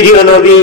প্রিয় নবী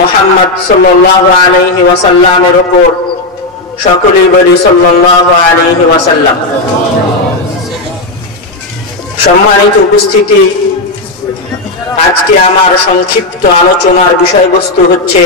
মুহাম্মদ সাল্লাল্লাহু আলাইহি ওয়াসাল্লামের উপর সকলেই বলি সাল্লাল্লাহু আলাইহি ওয়াসাল্লাম। সম্মানিত উপস্থিতি, আজকে আমার সংক্ষিপ্ত আলোচনার বিষয়বস্তু হচ্ছে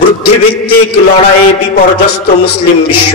বুদ্ধিভিত্তিক লড়াইয়ে বিপর্যস্ত মুসলিম বিশ্ব।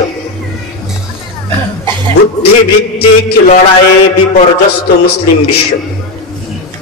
বুদ্ধিভিত্তিক লড়াইয়ে বিপর্যস্ত মুসলিম বিশ্ব।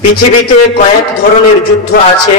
পৃথিবীতে কয়েক ধরনের যুদ্ধ আছে,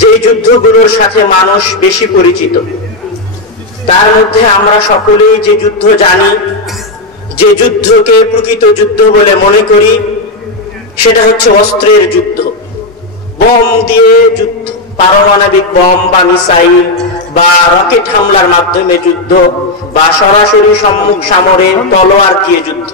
যে যুদ্ধগুলোর সাথে মানুষ বেশি পরিচিত। তার মধ্যে আমরা সকলেই যে যুদ্ধ জানি, যে যুদ্ধকে প্রকৃত যুদ্ধ বলে মনে করি, সেটা হচ্ছে অস্ত্রের যুদ্ধ, বম দিয়ে যুদ্ধ, পারমাণবিক বম বা মিসাইল বা রকেট হামলার মাধ্যমে যুদ্ধ, বা সরাসরি সম্মুখ সামরে তলোয়ার দিয়ে যুদ্ধ।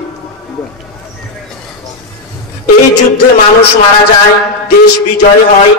এই যুদ্ধে মানুষ মারা যায়, দেশ বিজয় হয়।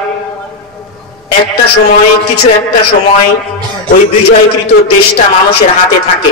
একটা সময় ওই বিজয়কৃত দেশটা মানুষের হাতে থাকে,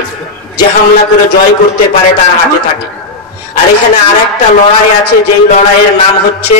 যে হামলা করে জয় করতে পারে তার হাতে থাকে। আর এখানে আর একটা লড়াই আছে, যেই লড়াইয়ের নাম হচ্ছে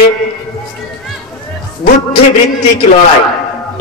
বুদ্ধিভিত্তিক লড়াই,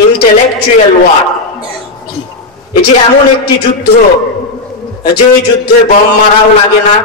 ইন্টেলেকচুয়াল ওয়ার। এটি এমন একটি যুদ্ধ যে যুদ্ধে বম মারাও লাগে না,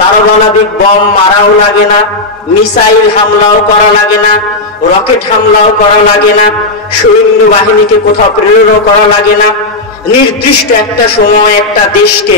পারমাণবিক বম মারাও লাগে না, মিসাইল হামলাও করা লাগে না, রকেট হামলাও করা লাগে না, সৈন্যবাহিনীকে কোথাও প্রেরণও করা লাগে না। নির্দিষ্ট একটা সময় একটা দেশকে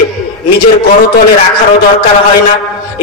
নিজের করতলে রাখারও দরকার হয় না।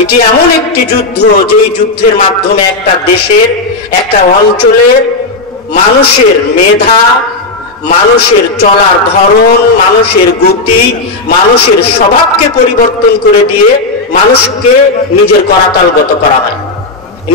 এটি এমন একটি যুদ্ধ যেই যুদ্ধের মাধ্যমে একটা দেশের, একটা অঞ্চলের মানুষের মেধা, মানুষের চলার ধরন, মানুষের গতি, মানুষের স্বভাবকে পরিবর্তন করে দিয়ে মানুষকে নিজের করাতলগত করা হয়,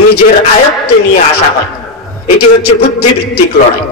নিজের আয়ত্তে নিয়ে আসা হয়। এটি হচ্ছে বুদ্ধিভিত্তিক লড়াই।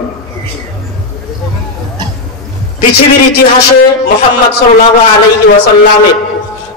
পৃথিবীর ইতিহাসে মুহাম্মদ সাল্লাল্লাহু আলাইহি ওয়াসাল্লামের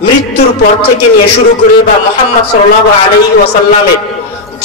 মৃত্যুর পর থেকে নিয়ে শুরু করে, বা মুহাম্মদ সাল্লাল্লাহু আলাইহি ওয়াসাল্লামের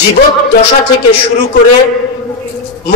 জীবদ্দশা থেকে শুরু করে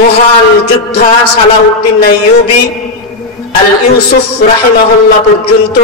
মহান যোদ্ধা সালাউদ্দিন আইয়ুবী আল ইউসুফ রাহিমাহুল্লাহ পর্যন্ত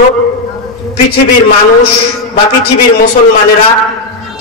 পৃথিবীর মানুষ বা পৃথিবীর মুসলমানেরা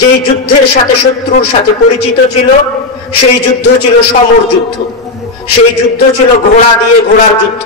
যেই যুদ্ধের সাথে, শত্রুর সাথে পরিচিত ছিল, সেই যুদ্ধ ছিল সমর যুদ্ধ, সেই যুদ্ধ ছিল ঘোড়া দিয়ে ঘোড়ার যুদ্ধ,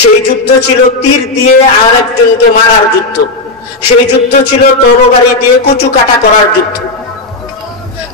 সেই যুদ্ধ ছিল তীর দিয়ে আর একজনকে মারার যুদ্ধ, সেই যুদ্ধ ছিল তরবারি দিয়ে কচু কাটা করার যুদ্ধ।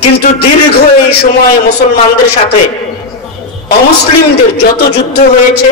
কিন্তু দীর্ঘ এই সময়ে মুসলমানদের সাথে অমুসলিমদের যত যুদ্ধ হয়েছে,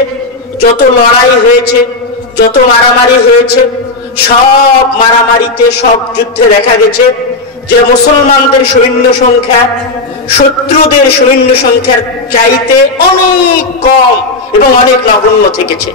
যত লড়াই হয়েছে, যত মারামারি হয়েছে, সব মারামারিতে, সব যুদ্ধে দেখা গেছে যে মুসলমানদের সৈন্য সংখ্যা শত্রুদের সৈন্য সংখ্যার চাইতে অনেক কম এবং অনেক নগণ্য থেকেছে।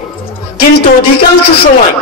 কিন্তু অধিকাংশ সময়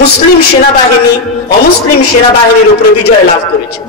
মুসলিম সেনাবাহিনী অমুসলিম সেনাবাহিনীর উপরে বিজয় লাভ করেছে।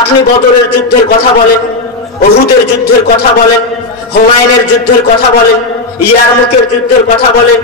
আপনি বদরের যুদ্ধের কথা বলেন, উহুদের যুদ্ধের কথা বলেন, হুনাইনের যুদ্ধের কথা বলেন, ইয়ারমুকের যুদ্ধের কথা বলেন,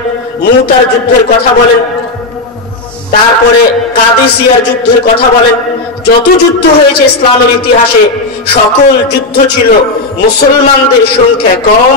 মুতার যুদ্ধের কথা বলেন, তারপরে কাদিসিয়ার যুদ্ধের কথা বলেন, যত যুদ্ধ হয়েছে ইসলামের ইতিহাসে, সকল যুদ্ধ ছিল মুসলমানদের সংখ্যা কম,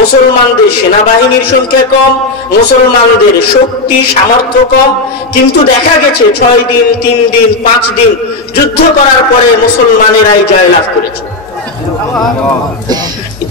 মুসলমানদের সেনাবাহিনীর সংখ্যা কম, মুসলমানদের শক্তি সামর্থ্য কম। কিন্তু দেখা গেছে 6 দিন, 3 দিন, 5 দিন যুদ্ধ করার পরে মুসলমানেরাই জয়লাভ করেছে।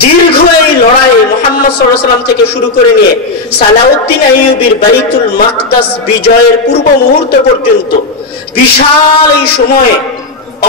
দীর্ঘ এই লড়াইয়ে মুহাম্মদ সাল্লাল্লাহু আলাইহি ওয়াসাল্লাম থেকে শুরু করে নিয়ে সালাউদ্দিন আইয়ুবীর বাইতুল মাকদাস বিজয়ের পূর্ব মুহূর্ত পর্যন্ত বিশাল এই সময়ে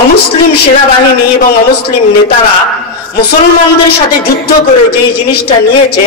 অমুসলিম সেনাবাহিনী এবং অমুসলিম নেতারা মুসলমানদের সাথে যুদ্ধ করে যেই জিনিসটা নিয়েছে,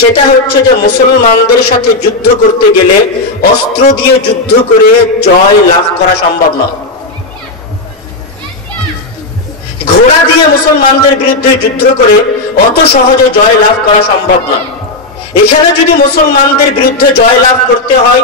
সেটা হচ্ছে যে মুসলমানদের সাথে যুদ্ধ করতে গেলে অস্ত্র দিয়ে যুদ্ধ করে জয় লাভ করা সম্ভব নয়। ঘোড়া দিয়ে মুসলমানদের বিরুদ্ধে যুদ্ধ করে অত সহজে জয় লাভ করা সম্ভব নয়। এখানে যদি মুসলমানদের বিরুদ্ধে জয় লাভ করতে হয়,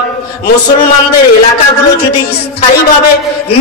মুসলমানদের এলাকাগুলো যদি স্থায়ীভাবে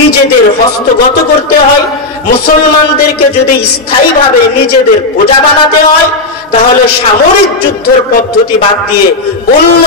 নিজেদের হস্তগত করতে হয়, মুসলমানদেরকে যদি স্থায়ীভাবে নিজেদের প্রজা বানাতে হয়, তাহলে সামরিক যুদ্ধের পদ্ধতি বাদ দিয়ে অন্য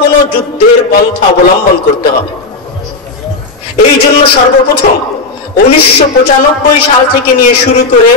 কোনো যুদ্ধের পন্থা অবলম্বন করতে হবে। এই জন্য সর্বপ্রথম 1995 সাল থেকে নিয়ে শুরু করে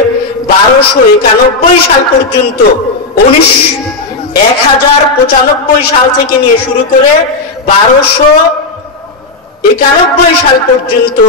1291 সাল পর্যন্ত, 1095 সাল থেকে নিয়ে শুরু করে 1291 সাল পর্যন্ত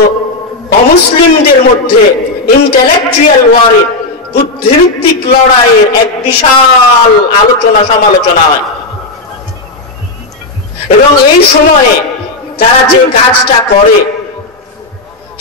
অমুসলিমদের মধ্যে ইন্টেলেকচুয়াল ওয়ারে, বুদ্ধিভিত্তিক লড়াইয়ের এক বিশাল আলোচনা সমালোচনা হয়। এবং এই সময়ে তারা যে কাজটা করে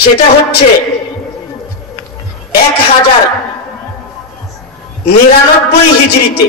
সেটা হচ্ছে 1099 হিজরিতে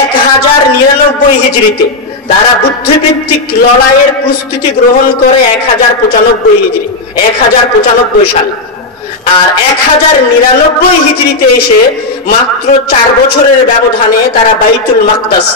1099 হিজরিতে তারা বুদ্ধিভিত্তিক লড়াইয়ের প্রস্তুতি গ্রহণ করে 1095 সালে। আর 1099 হিজরিতে এসে মাত্র 4 বছরের ব্যবধানে তারা বাইতুল মাকদাস,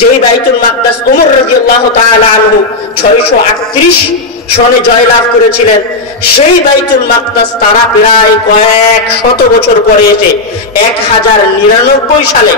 যেই বাইতুল মাকদাস ওমর রাদিয়াল্লাহু তাআলা আনহু 638 সনে জয়লাভ করেছিলেন, সেই বাইতুল মাকদাস তারা প্রায় কয়েক শত বছর পরে এসে 1099 সালে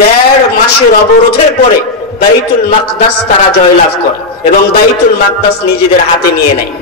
1.5 মাসের অবরোধের পরে বাইতুল মাকদাস তারা জয়লাভ করে এবং বাইতুল মাকদাস নিজেদের হাতে নিয়ে নেয়।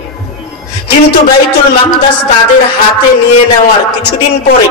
কিন্তু বাইতুল মাকদাস তাদের হাতে নিয়ে নেওয়ার কিছুদিন পরে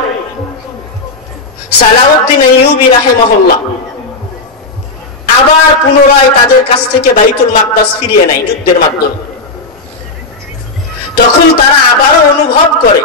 সালাউদ্দিন আইয়ুবী রাহিমাহুল্লাহ আবার পুনরায় তাদের কাছ থেকে বাইতুল মাকদাস ফিরিয়ে নেয় যুদ্ধের মাধ্যমে। তখন তারা আবারও অনুভব করে,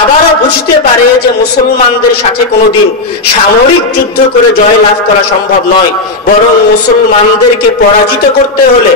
আবারও বুঝতে পারে যে মুসলমানদের সাথে কোনোদিন সামরিক যুদ্ধ করে জয় লাভ করা সম্ভব নয়, বরং মুসলমানদেরকে পরাজিত করতে হলে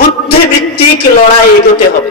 বুদ্ধিভিত্তিক লড়াই এগোতে হবে।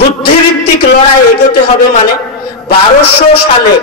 বুদ্ধিভিত্তিক লড়াই এগোতে হবে মানে 1200 সালে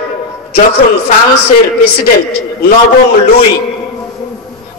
যখন ফ্রান্সের প্রেসিডেন্ট নবম লুই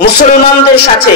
মুসলমানদের সাথে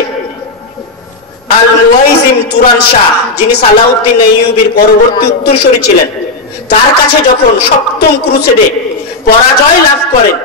আল মুওয়াইজিম তুরান শাহ, যিনি সালাউদ্দিন আইয়ুবীর পরবর্তী উত্তরসূরি ছিলেন, তার কাছে যখন সপ্তম ক্রুসেডে পরাজয় লাভ করেন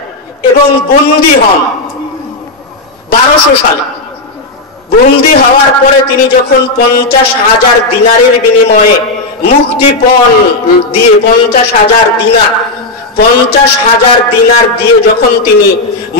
এবং বন্দী হন 1200 সালে, বন্দী হওয়ার পরে তিনি যখন 50,000 দিনারের বিনিময়ে মুক্তিপণ দিয়ে 50,000 দিনার দিয়ে যখন তিনি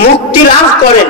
মুক্তি লাভ করেন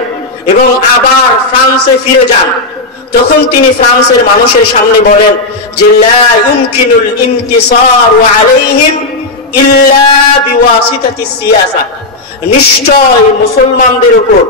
এবং আবার ফ্রান্সে ফিরে যান, তখন তিনি ফ্রান্সের মানুষের সামনে বলেন যে লা ইউমকিনুল ইনতিসারু আলাইহিম ইল্লা বিওয়াসিতাতিস সিয়াসা, নিশ্চয় মুসলমানদের উপর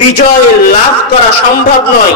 বিজয় লাভ করা সম্ভব নয়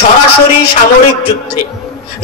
সরাসরি সামরিক যুদ্ধে।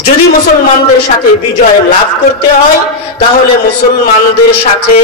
যদি মুসলমানদের সাথে বিজয় লাভ করতে হয় তাহলে মুসলমানদের সাথে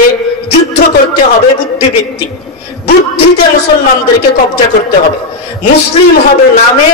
যুদ্ধ করতে হবে বুদ্ধিভিত্তিক, বুদ্ধিতে মুসলমানদেরকে কবজা করতে হবে। মুসলিম হবে নামে,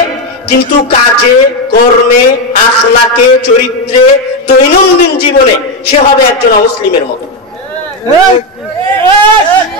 কিন্তু কাজে, কর্মে, আখলাকে, চরিত্রে, দৈনন্দিন জীবনে সে হবে একজন অমুসলিমের মতো।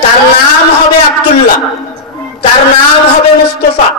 তার নাম হবে আব্দুল্লাহ, তার নাম হবে মুস্তফা,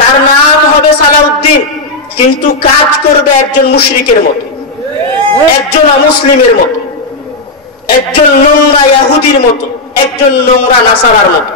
তার নাম হবে সালাউদ্দিন, কিন্তু কাজ করবে একজন মুশরিকের মতো, একজন অমুসলিমের মতো, একজন নোংরা ইহুদির মতো, একজন নোংরা নাসারার মতো।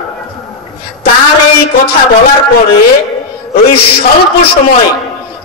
তার এই কথা বলার পরে ওই স্বল্প সময়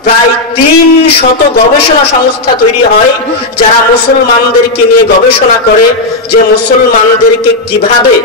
প্রায় 300 গবেষণা সংস্থা তৈরি হয় যারা মুসলমানদেরকে নিয়ে গবেষণা করে যে মুসলমানদেরকে কিভাবে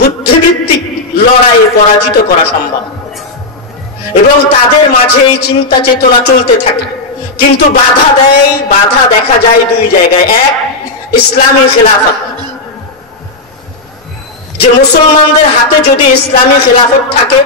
বুদ্ধিভিত্তিক লড়াইয়ে পরাজিত করা সম্ভব। এবং তাদের মাঝে এই চিন্তা চেতনা চলতে থাকে, কিন্তু বাধা দেখা যায় 2 জায়গায়। এক, ইসলামী খেলাফত, যে মুসলমানদের হাতে যদি ইসলামী খেলাফত থাকে,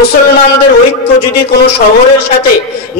মুসলমানদের ঐক্য যদি কোনো শহরের সাথে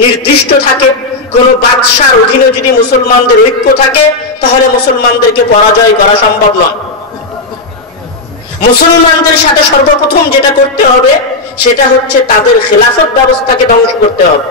নির্দিষ্ট থাকে, কোনো বাদশার অধীনে যদি মুসলমানদের ঐক্য থাকে, তাহলে মুসলমানদেরকে পরাজয় করা সম্ভব নয়। মুসলমানদের সাথে সর্বপ্রথম যেটা করতে হবে সেটা হচ্ছে তাদের খেলাফত ব্যবস্থাকে ধ্বংস করতে হবে।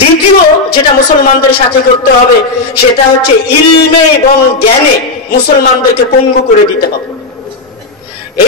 দ্বিতীয় যেটা মুসলমানদের সাথে করতে হবে সেটা হচ্ছে ইলমে এবং জ্ঞানে মুসলমানদেরকে পঙ্গু করে দিতে হবে।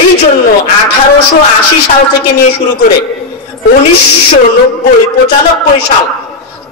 এই জন্য 1880 সাল থেকে নিয়ে শুরু করে 1990-95 সাল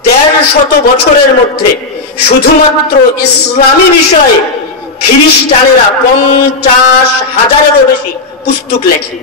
150 বছরের মধ্যে শুধুমাত্র ইসলামী বিষয়ে খ্রিস্টানেরা 50,000-এরও বেশি পুস্তক লেখে।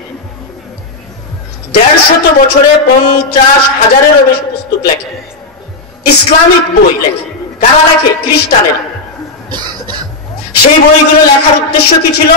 150 বছরে 50,000-এরও বেশি পুস্তক লেখে, ইসলামিক বই লেখে। কারা লেখে? খ্রিস্টানেরা। সেই বইগুলো লেখার উদ্দেশ্য কি ছিল?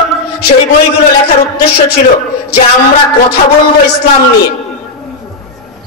সেই বইগুলো লেখার উদ্দেশ্য ছিল যে আমরা কথা বলবো ইসলাম নিয়ে,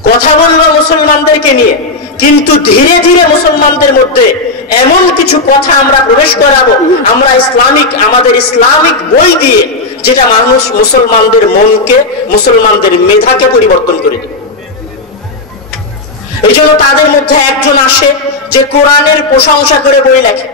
কথা বলবো মুসলমানদেরকে নিয়ে, কিন্তু ধীরে ধীরে মুসলমানদের মধ্যে এমন কিছু কথা আমরা প্রবেশ করাবো আমরা আমাদের ইসলামিক বই দিয়ে, যেটা মানুষ মুসলমানদের মনকে, মুসলমানদের মেধাকে পরিবর্তন করে দেবে। এই জন্য তাদের মধ্যে একজন আসে যে কোরআনের প্রশংসা করে বই লেখে,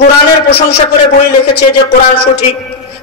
কোরআনের প্রশংসা করে বই লিখেছে যে কোরআন সঠিক,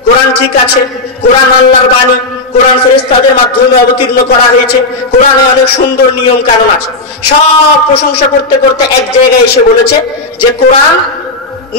কোরআন ঠিক আছে, কোরআন আল্লাহর বাণী, কোরআন ফেরেশতাদের মাধ্যমে অবতীর্ণ করা হয়েছে, কোরআনে অনেক সুন্দর নিয়ম কানুন আছে। সব প্রশংসা করতে করতে এক জায়গায় এসে বলেছে যে কোরআন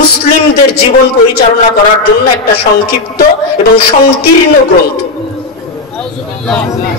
মুসলিমদের জীবন পরিচালনা করার জন্য একটা সংক্ষিপ্ত এবং সংকীর্ণ গ্রন্থ।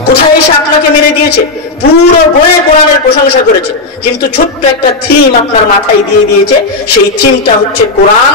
কোথায় এসে আপনাকে মেরে দিয়েছে? পুরো বইয়ে কোরআনের প্রশংসা করেছে, কিন্তু ছোট্ট একটা থিম আপনার মাথায় দিয়ে দিয়েছে। সেই থিমটা হচ্ছে কোরআন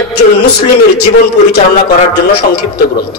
একজন মুসলিমের জীবন পরিচালনা করার জন্য সংক্ষিপ্ত গ্রন্থ।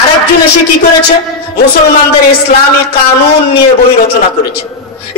আরেকজন এসে কি করেছে? মুসলমানদের ইসলামী কানুন নিয়ে বই রচনা করেছে,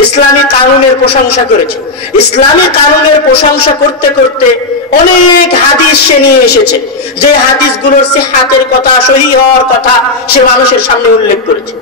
ইসলামী কানুনের প্রশংসা করেছে। ইসলামী কানুনের প্রশংসা করতে করতে অনেক হাদিস সে নিয়ে এসেছে, যে হাদিসগুলোর সিহাতের কথা, সহিহ হওয়ার কথা সে মানুষের সামনে উল্লেখ করেছে।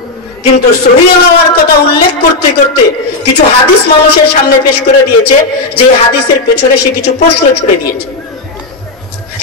কিন্তু সহিহ হওয়ার কথা উল্লেখ করতে করতে কিছু হাদিস মানুষের সামনে পেশ করে দিয়েছে, যে হাদিসের পেছনে সে কিছু প্রশ্ন ছুড়ে দিয়েছে,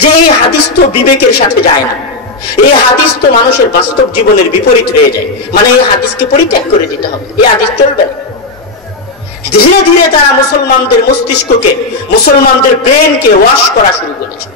যে এই হাদিস তো বিবেকের সাথে যায় না, এই হাদিস তো মানুষের বাস্তব জীবনের বিপরীত হয়ে যায়, মানে এই হাদিসকে পরিত্যাগ করে দিতে হবে, এই হাদিস চলবে না। ধীরে ধীরে তারা মুসলমানদের মস্তিষ্ককে, মুসলমানদের ব্রেনকে ওয়াশ করা শুরু করেছে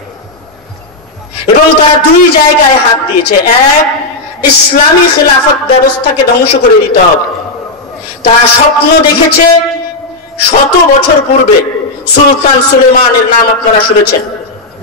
এবং তারা দুই জায়গায় হাত দিয়েছে। এক, ইসলামী খিলাফত ব্যবস্থাকে ধ্বংস করে দিতে হবে। তারা স্বপ্ন দেখেছে 100 বছর পূর্বে সুলতান সুলেমানের নাম আপনারা শুনেছেন,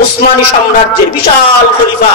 উসমানী সাম্রাজ্যের বিশাল খলিফা,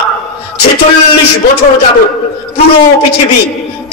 46 বছর যাবত পুরো পৃথিবী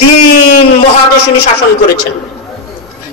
3 মহাদেশ উনি শাসন করেছেন।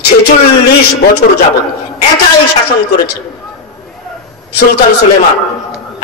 46 বছর যাবত একাই শাসন করেছেন সুলতান সুলেমান।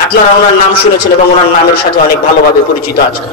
আপনারা ওনার নাম শুনেছেন এবং ওনার নামের সাথে অনেক ভালোভাবে পরিচিত আছেন।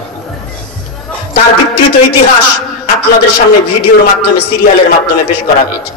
তার বিকৃত ইতিহাস আপনাদের সামনে ভিডিওর মাধ্যমে, সিরিয়ালের মাধ্যমে পেশ করা হয়েছে।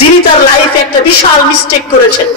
তিনি তার লাইফে একটা বিশাল মিস্টেক করেছেন,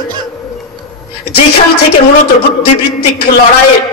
যেখান থেকে মূলত বুদ্ধিবৃত্তিক লড়াইয়ের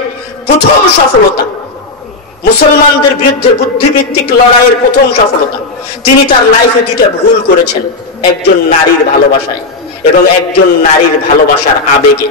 প্রথম সফলতা, মুসলমানদের বিরুদ্ধে বুদ্ধিবৃত্তিক লড়াইয়ের প্রথম সফলতা, তিনি তার লাইফে দুইটা ভুল করেছেন, একজন নারীর ভালোবাসায় এবং একজন নারীর ভালোবাসার আবেগে।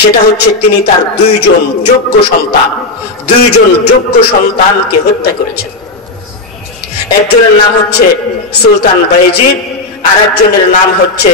সেটা হচ্ছে তিনি তার দুইজন যোগ্য সন্তানকে হত্যা করেছেন। একজনের নাম হচ্ছে সুলতান বায়েজিদ, আর একজনের নাম হচ্ছে,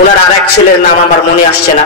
ওনার আর এক ছেলের নাম আমার মনে আসছে না,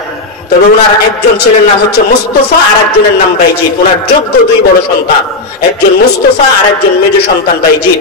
তবে ওনার একজন ছেলের নাম হচ্ছে মুস্তফা, আর একজনের নাম বায়েজিদ। ওনার যোগ্য দুই বড় সন্তান, একজন মুস্তফা আর একজন মেজ সন্তান বায়েজিদ।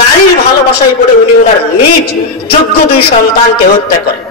নারীর ভালোবাসায় পড়ে উনি ওনার নিজ যোগ্য দুই সন্তানকে হত্যা করেন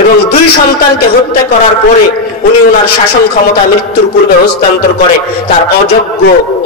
এবং দুই সন্তানকে হত্যা করার পরে উনি ওনার শাসন ক্ষমতা মৃত্যুর পূর্বে হস্তান্তর করে তার অযোগ্য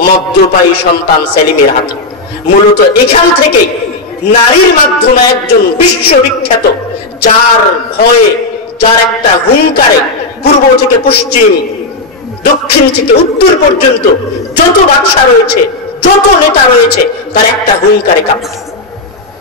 মদ্যপায়ী সন্তান সেলিমের হাতে। মূলত এখান থেকেই নারীর মাধ্যমে একজন বিশ্ববিখ্যাত, যার ভয়ে, যার একটা হুঙ্কারে পূর্ব থেকে পশ্চিম, দক্ষিণ থেকে উত্তর পর্যন্ত যত বাদশা রয়েছে, যত নেতা রয়েছে, তার একটা হুঙ্কারে কাঁপত।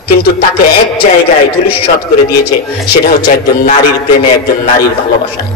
কিন্তু তাকে এক জায়গায় ধূলিসাৎ করে দিয়েছে, সেটা হচ্ছে একজন নারীর প্রেমে, একজন নারীর ভালোবাসায়।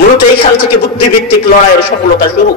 মূলত এখান থেকে বুদ্ধিভিত্তিক লড়াইয়ের সফলতা শুরু,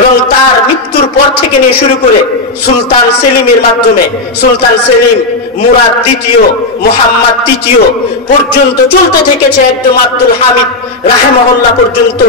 এবং তার মৃত্যুর পর থেকে নিয়ে শুরু করে সুলতান সেলিমের মাধ্যমে, সুলতান সেলিম, মুরাদ দ্বিতীয়, মুহাম্মদ তৃতীয় পর্যন্ত চলতে থেকেছে, একদম আব্দুল হামিদ রাহেমাহুল্লাহ পর্যন্ত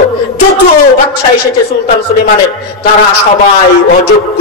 যত বাদশা এসেছে সুলতান সুলেমানের, তারা সবাই অযোগ্য,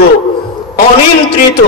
অনিয়ন্ত্রিত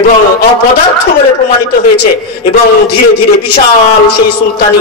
এবং অপদার্থ বলে প্রমাণিত হয়েছে। এবং ধীরে ধীরে বিশাল সেই সুলতান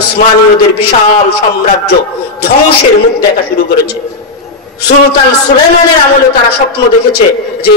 ওসমানীয়দের বিশাল সাম্রাজ্য ধ্বংসের মুখ দেখা শুরু করেছে। সুলতান সুলাইমানের আমলে তারা স্বপ্ন দেখেছে যে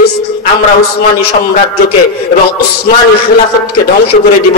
আমরা উসমানী সাম্রাজ্যকে এবং উসমানী খেলাফতকে ধ্বংস করে দিব,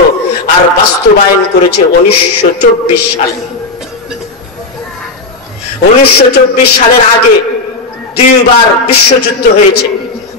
আর বাস্তবায়ন করেছে 1924 সালে। 1924 সালের আগে দুইবার বিশ্বযুদ্ধ হয়েছে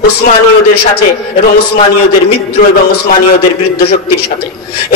উসমানীয়দের সাথে এবং উসমানীয়দের মিত্র এবং উসমানীয়দের বিরুদ্ধ শক্তির সাথে।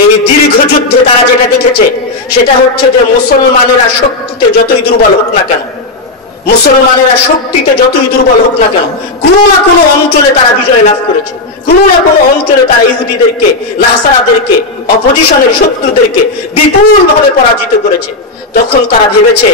এই দীর্ঘ যুদ্ধে তারা যেটা দেখেছে সেটা হচ্ছে যে মুসলমানেরা শক্তিতে যতই দুর্বল হোক না কেন, মুসলমানেরা শক্তিতে যতই দুর্বল হোক না কেন, কোনো না কোনো অঞ্চলে তারা বিজয় লাভ করেছে, কোনো না কোনো অঞ্চলে তারা ইহুদিদেরকে, নাসারাদেরকে, অপোজিশনের শত্রুদেরকে বিপুলভাবে পরাজিত করেছে। তখন তারা ভেবেছে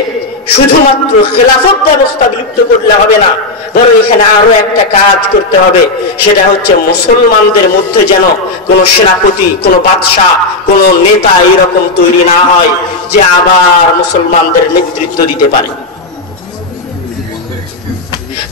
শুধুমাত্র খেলাফত ব্যবস্থা বিলুপ্ত করলে হবে না, বরং এখানে আরো একটা কাজ করতে হবে, সেটা হচ্ছে মুসলমানদের মধ্যে যেন কোনো সেনাপতি, কোনো বাদশাহ, কোনো নেতা এরকম তৈরি না হয় যে আবার মুসলমানদের নেতৃত্ব দিতে পারে।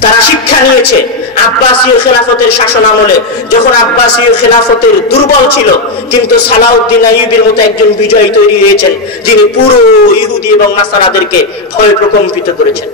তারা শিক্ষা নিয়েছে আব্বাসীয় খেলাফতের শাসন আমলে, যখন আব্বাসীয় খেলাফতের দুর্বল ছিল, কিন্তু সালাউদ্দিন আইয়ুবীর মতো একজন বিজয়ী তৈরি হয়েছেন যিনি পুরো ইহুদি এবং নাসারাদেরকে ভয় প্রকম্পিত করেছেন।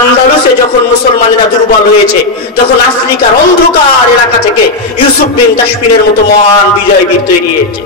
আন্দালুসে যখন মুসলমানেরা দুর্বল হয়েছে, তখন আফ্রিকার অন্ধকার এলাকা থেকে ইউসুফ বিন তাশফিনের মতো মহান বিজয় বীর তৈরি হয়েছে।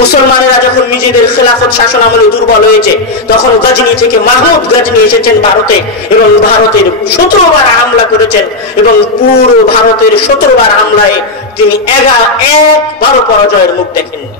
মুসলমানেরা যখন নিজেদের খেলাফত শাসন আমলে দুর্বল হয়েছে, তখন গজনি থেকে মাহমুদ গজনি এসেছেন ভারতে এবং ভারতের 17 বার হামলা করেছেন এবং পুরো ভারতের 17 বার হামলায় তিনি একবারও পরাজয়ের মুখ দেখেননি।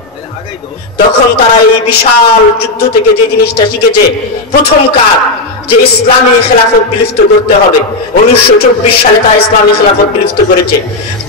তখন তারা এই বিশাল যুদ্ধ থেকে যে জিনিসটা শিখেছে, প্রথম কাজ যে ইসলামী খেলাফত বিলুপ্ত করতে হবে। 1924 সালে তারা ইসলামী খেলাফত বিলুপ্ত করেছে।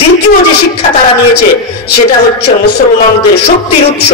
দ্বিতীয় যে শিক্ষা তারা নিয়েছে সেটা হচ্ছে মুসলমানদের শক্তির উৎস,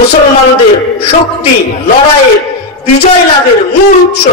মুসলমানদের শক্তি, লড়াইয়ের, বিজয় লাভের মূল উৎস,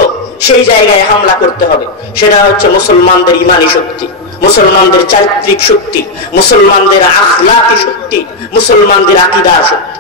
সেই জায়গায় হামলা করতে হবে। সেটা হচ্ছে মুসলমানদের ইমানি শক্তি, মুসলমানদের চারিত্রিক শক্তি, মুসলমানদের আখলাকি শক্তি, মুসলমানদের আকীদার শক্তি।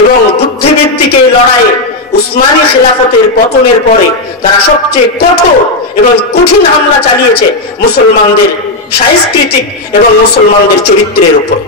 এবং বুদ্ধিভিত্তিক এই লড়াইয়ে উসমানী খেলাফতের পতনের পরে তারা সবচেয়ে কঠোর এবং কঠিন হামলা চালিয়েছে মুসলমানদের সাংস্কৃতিক এবং মুসলমানদের চরিত্রের উপর।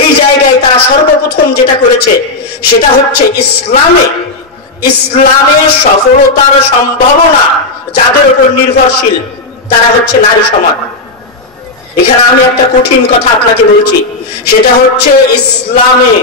এই জায়গায় তারা সর্বপ্রথম যেটা করেছে সেটা হচ্ছে ইসলামের সফলতার সম্ভাবনা যাদের উপর নির্ভরশীল তারা হচ্ছে নারী সমাজ। এখানে আমি একটা কঠিন কথা আপনাকে বলছি, সেটা হচ্ছে ইসলামে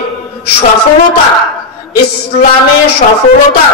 সফলতা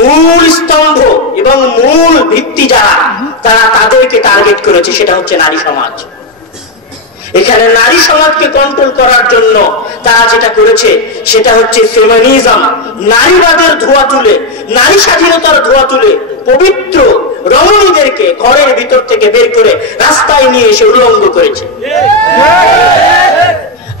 মূল স্তম্ভ এবং মূল ভিত্তি যারা, তারা তাদেরকে টার্গেট করেছে, সেটা হচ্ছে নারী সমাজ। এখানে নারী সমাজকে কন্ট্রোল করার জন্য তারা যেটা করেছে সেটা হচ্ছে ফেমিনিজম, নারীবাদের ধোঁয়া তুলে, নারী স্বাধীনতার ধোঁয়া তুলে পবিত্র রমণীদেরকে ঘরের ভিতর থেকে বের করে রাস্তায় নিয়ে এসে উলঙ্গ করেছে।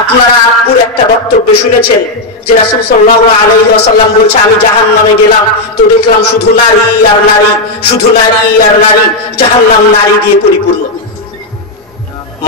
আপনারা আব্বুর একটা বক্তব্য শুনেছেন যে রাসূল সাল্লাল্লাহু আলাইহি ওয়াসাল্লাম বলছে, আমি জাহান্নামে গেলাম তো দেখলাম শুধু নারী আর নারী, শুধু নারী আর নারী, জাহান্নাম নারী দিয়ে পরিপূর্ণ।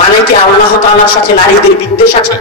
মানে কি আল্লাহ তাআলার সাথে নারীদের বিদ্বেষ আছে?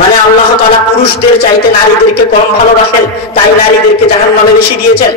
মানে আল্লাহ তাআলা পুরুষদের চাইতে নারীদেরকে কম ভালোবাসেন তাই নারীদেরকে জাহান্নামে বেশি দিয়েছেন?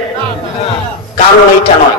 কারণ এইটা নয়।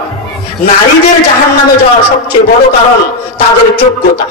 নারীদের জাহান্নামে যাওয়ার সবচেয়ে বড় কারণ তাদের যোগ্যতা।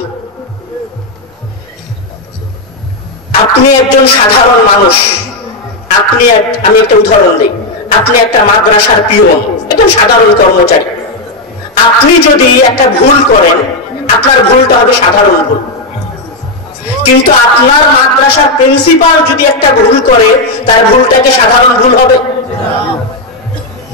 আপনি একজন সাধারণ মানুষ, আমি একটা উদাহরণ দিই, আপনি একটা মাদ্রাসার পিয়ন, একজন সাধারণ কর্মচারী। আপনি যদি একটা ভুল করেন, আপনার ভুলটা হবে সাধারণ ভুল, কিন্তু আপনার মাদ্রাসার প্রিন্সিপাল যদি একটা ভুল করে, তার ভুলটাকে সাধারণ ভুল হবে?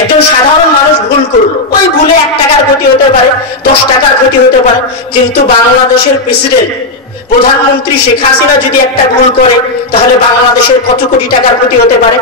একজন সাধারণ মানুষ ভুল করলো, ওই ভুলে 1 টাকার ক্ষতি হতে পারে, 10 টাকার ক্ষতি হতে পারে, কিন্তু বাংলাদেশের প্রেসিডেন্ট, প্রধানমন্ত্রী শেখ হাসিনা যদি একটা ভুল করে, তাহলে বাংলাদেশের কত কোটি টাকার ক্ষতি হতে পারে?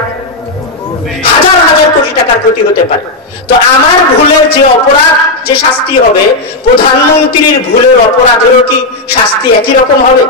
হাজার হাজার কোটি টাকার ক্ষতি হতে পারে। তো আমার ভুলের যে অপরাধ, যে শাস্তি হবে, প্রধানমন্ত্রীর ভুলের অপরাধেরও কি শাস্তি একই রকম হবে?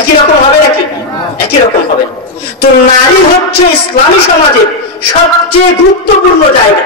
একই রকম হবে নাকি? একই রকম হবে না। তো নারী হচ্ছে ইসলামী সমাজের সবচেয়ে গুরুত্বপূর্ণ জায়গা,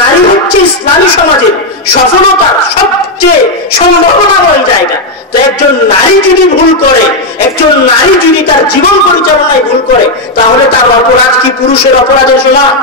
নারী হচ্ছে ইসলামী সমাজের সফলতার সবচেয়ে সম্ভাবনাময় জায়গা। তো একজন নারী যদি ভুল করে, একজন নারী যদি তার জীবন পরিচালনায় ভুল করে, তাহলে তার অপরাধ কি পুরুষের অপরাধের সমান?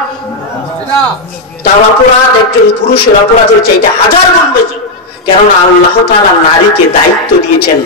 তার অপরাধ একজন পুরুষের অপরাধের চাইতে 1000 গুণ বেশি। কেননা আল্লাহ তাআলা নারীকে দায়িত্ব দিয়েছেন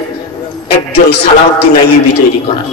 একজন সালাউদ্দিন আইয়ুবী তৈরি করা,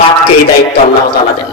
বাপকে এই দায়িত্ব আল্লাহ তাআলা দেন।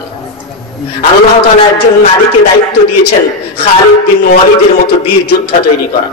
আল্লাহ তাআলা একজন নারীকে দায়িত্ব দিয়েছেন খালিদ বিন ওয়ালিদের মতো বীর যোদ্ধা তৈরি করা।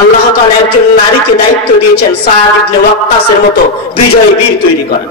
আল্লাহ তাআলা একজন নারীকে দায়িত্ব দিয়েছেন সাদ ইবনে ওয়াক্কাসের মতো বিজয়ী বীর তৈরি করা।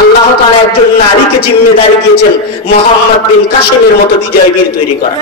আল্লাহ তাআলা একজন নারীকে জিম্মেদারি দিয়েছেন মুহাম্মদ বিন কাসেমের মতো বিজয়ী বীর তৈরি করা।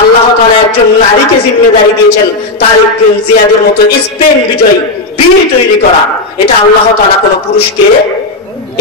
আল্লাহ তাআলা একজন নারীকে জিম্মেদারি দিয়েছেন তারিক বিন জিয়াদের মতো স্পেন বিজয়ী বীর তৈরি করা। এটা আল্লাহ তাআলা কোনো পুরুষকে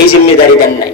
এই জিম্মেদারি দেন নাই।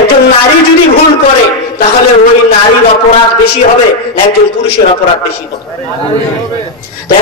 একজন নারী যদি ভুল করে, তাহলে ওই নারীর অপরাধ বেশি হবে না একজন পুরুষের অপরাধ বেশি হবে?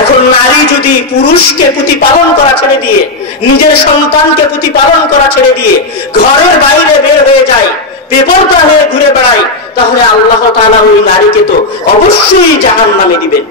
এখন নারী যদি পুরুষকে প্রতিপালন করা ছেড়ে দিয়ে, নিজের সন্তানকে প্রতিপালন করা ছেড়ে দিয়ে ঘরের বাইরে বের হয়ে যায়, বেপরদা হয়ে ঘুরে বেড়ায়, তাহলে আল্লাহ তাআলা ওই নারীকে তো অবশ্যই জাহান্নামে দিবেন।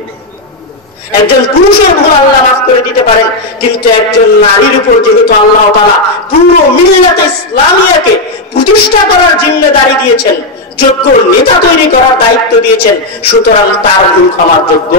একজন পুরুষের ভুল আল্লাহ মাফ করে দিতে পারেন, কিন্তু একজন নারীর উপর যেহেতু আল্লাহ তাআলা পুরো মিল্লাতে ইসলামিয়াকে প্রতিষ্ঠা করার জিম্মেদারি দিয়েছেন, যোগ্য নেতা তৈরি করার দায়িত্ব দিয়েছেন, সুতরাং তার ভুল ক্ষমার যোগ্য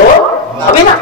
হবে না।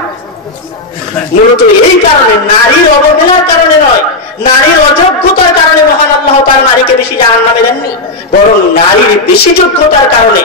মূলত এই কারণে, নারীর অবহেলার কারণে নয়, নারীর অযোগ্যতার কারণে মহান আল্লাহ তাআলা নারীকে বেশি জাহান্নামে দেননি, বরং নারীর বেশি যোগ্যতার কারণে,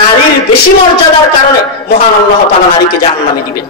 নারীর বেশি মর্যাদার কারণে মহান আল্লাহ তাআলা নারীকে জাহান্নামে দিবেন।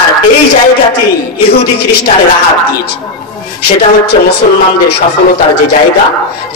আর এই জায়গাতেই ইহুদি খ্রিস্টানেরা হাত দিয়েছে। সেটা হচ্ছে মুসলমানদের সফলতার যে জায়গা,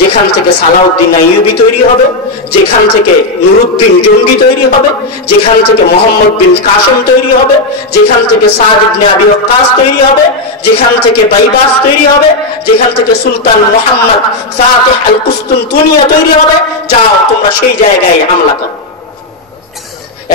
যেখান থেকে সালাউদ্দিন আইয়ুবী তৈরি হবে, যেখান থেকে নুরুদ্দিন জঙ্গি তৈরি হবে, যেখান থেকে মোহাম্মদ বিন কাসেম তৈরি হবে, যেখান থেকে সাদ ইবনে আবি ওয়াক্কাস তৈরি হবে, যেখান থেকে বাইবাস তৈরি হবে, যেখান থেকে সুলতান মুহাম্মদ ফাতিহ আল কুস্তুনতুনিয়া তৈরি হবে, যাও তোমরা সেই জায়গায় হামলা করো।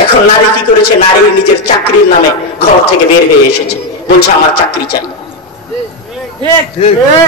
এখন নারী কি করেছে? নারী নিজের চাকরির নামে ঘর থেকে বের হয়ে এসেছে, বলছে আমার চাকরি চাই।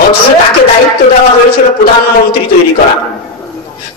অথচ তাকে দায়িত্ব দেওয়া হয়েছিল প্রধানমন্ত্রী তৈরি করা,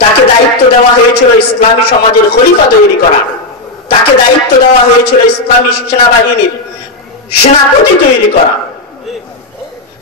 তাকে দায়িত্ব দেওয়া হয়েছিল ইসলামী সমাজের খলিফা তৈরি করা, তাকে দায়িত্ব দেওয়া হয়েছিল ইসলামী সেনাবাহিনীর সেনাপতি তৈরি করা।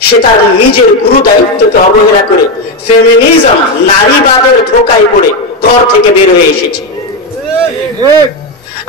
সে তার নিজের গুরু দায়িত্বকে অবহেলা করে ফেমিনিজম, নারীবাদের ধোঁকায় পড়ে ঘর থেকে বের হয়ে এসেছে।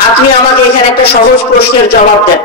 আপনি আমাকে এখানে একটা সহজ প্রশ্নের জবাব দেন,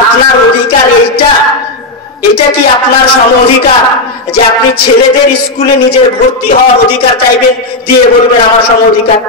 আপনার অধিকার এইটা, এটা কি আপনার সম অধিকার যে আপনি ছেলেদের স্কুলে নিজের ভর্তি হওয়ার অধিকার চাইবেন, দিয়ে বলবেন আমার সম অধিকার?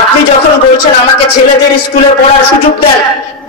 আপনি যখন বলছেন আমাকে ছেলেদের স্কুলে পড়ার সুযোগ দেন,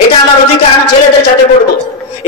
এটা আমার অধিকার, আমি ছেলেদের সাথে পড়বো,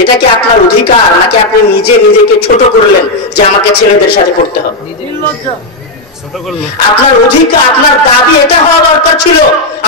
এটা কি আপনার অধিকার, নাকি আপনি নিজে নিজেকে ছোট করলেন যে আমাকে ছেলেদের সাথে পড়তে হবে? আপনার অধিকার, আপনার দাবি এটা হওয়া দরকার ছিল,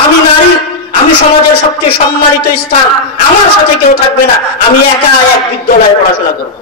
আমি নারী, আমি সমাজের সবচেয়ে সম্মানিত স্থান, আমার সাথে কেউ থাকবে না, আমি একা এক বিদ্যালয়ে পড়াশোনা করব,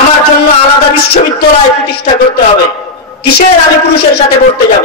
আমার জন্য আলাদা বিশ্ববিদ্যালয় প্রতিষ্ঠা করতে হবে। কিসের আমি পুরুষের সাথে পড়তে যাব?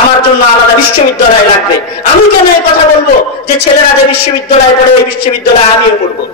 আমার জন্য আলাদা বিশ্ববিদ্যালয় লাগবে। আমি কেন এই কথা বলবো যে ছেলেরা যে বিশ্ববিদ্যালয়ে পড়ে ওই বিশ্ববিদ্যালয়ে আমিও পড়বো?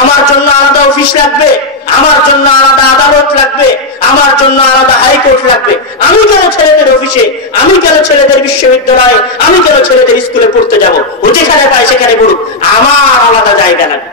আমার জন্য আলাদা অফিস লাগবে, আমার জন্য আলাদা আদালত লাগবে, আমার জন্য আলাদা হাইকোর্ট লাগবে। আমি কেন ছেলেদের অফিসে, আমি কেন ছেলেদের বিশ্ববিদ্যালয়ে, আমি কেন ছেলেদের স্কুলে পড়তে যাব? ও যেখানে পায় সেখানে পড়ুক, আমার আলাদা জায়গা লাগবে।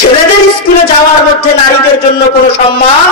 ছেলেদের স্কুলে যাওয়ার মধ্যে নারীদের জন্য কোনো সম্মান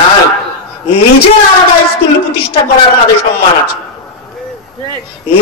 নাই, নিজের আলাদা স্কুল প্রতিষ্ঠা করার মাঝে সম্মান আছে,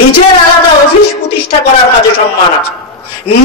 নিজের আলাদা অফিস প্রতিষ্ঠা করার মাঝে সম্মান আছে,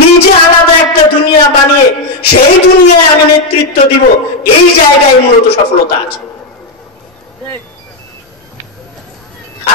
নিজে আলাদা একটা দুনিয়া বানিয়ে সেই দুনিয়ায় আমি নেতৃত্ব দিব, এই জায়গায় মূলত সফলতা আছে।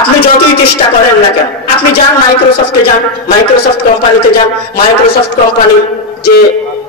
আপনি যতই চেষ্টা করেন না কেন, আপনি যান মাইক্রোসফটে, যান মাইক্রোসফট কোম্পানিতে, যান মাইক্রোসফট কোম্পানির যে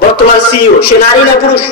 বর্তমান সিইও, সে নারী না পুরুষ?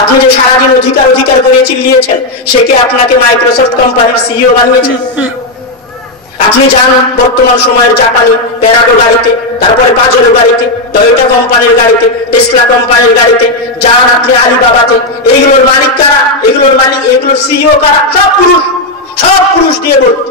আপনি যে সারাদিন অধিকার অধিকার করে চিল্লিয়েছেন, সে কি আপনাকে মাইক্রোসফট কোম্পানির সিইও বানিয়েছে? আপনি যান বর্তমান সময়ের জাপানি প্যারাডো গাড়িতে, তারপরে পাজেরো গাড়িতে, টয়োটা কোম্পানির গাড়িতে, টেসলা কোম্পানির গাড়িতে, যান আপনি আলিবাবাতে, এইগুলোর মালিক কারা? এগুলোর মালিক, এগুলোর সিইও কারা? সব পুরুষ, সব পুরুষ দিয়ে বলতে।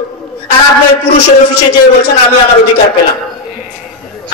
আর আপনি পুরুষের অফিসে যেয়ে বলছেন আমি আমার অধিকার পেলাম।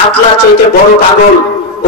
আপনার চাইতে বড় পাগল,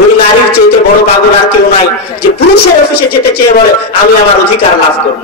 ওই নারীর চাইতে বড় পাগল আর কেউ নাই যে পুরুষের অফিসে যেতে চেয়ে বলে আমি আমার অধিকার লাভ করব।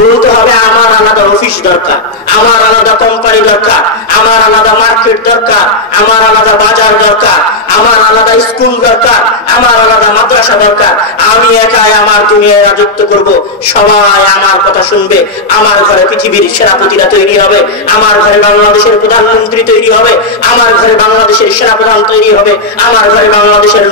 বলতে হবে আমার আলাদা অফিস দরকার, আমার আলাদা কোম্পানি দরকার, আমার আলাদা মার্কেট দরকার, আমার আলাদা বাজার দরকার, আমার আলাদা স্কুল দরকার, আমার আলাদা মাদ্রাসা দরকার। আমি একাই আমার দুনিয়ায় রাজত্ব করব, সবাই আমার কথা শুনবে, আমার ঘরে পৃথিবীর সেনাপতিরা তৈরি হবে, আমার ঘরে বাংলাদেশের প্রধানমন্ত্রী তৈরি হবে, আমার ঘরে বাংলাদেশের সেনাপ্রধান তৈরি হবে, আমার ঘরে বাংলাদেশের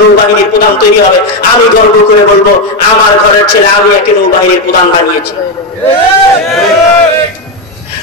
নৌবাহিনীর প্রধান তৈরি হবে। আমি গর্ব করে বলবো আমার ঘরের ছেলে আমি একে নৌবাহিনীর প্রধান বানিয়েছি।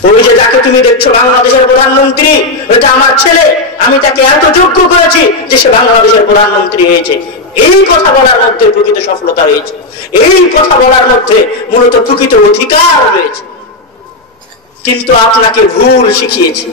ওই যে যাকে তুমি দেখছো বাংলাদেশের প্রধানমন্ত্রী, ওইটা আমার ছেলে, আমি তাকে এত যোগ্য করেছি যে সে বাংলাদেশের প্রধানমন্ত্রী হয়েছে। এই কথা বলার মধ্যে প্রকৃত সফলতা রয়েছে, এই কথা বলার মধ্যে মূলত প্রকৃত অধিকার রয়েছে। কিন্তু আপনাকে ভুল শিখিয়েছে।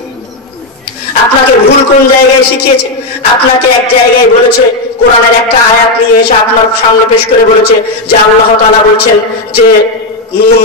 আপনাকে ভুল কোন জায়গায় শিখিয়েছে? আপনাকে এক জায়গায় বলেছে, কোরআনের একটা আয়াত নিয়ে এসে আপনার সামনে পেশ করে বলেছে যে আল্লাহ তাআলা বলছেন যে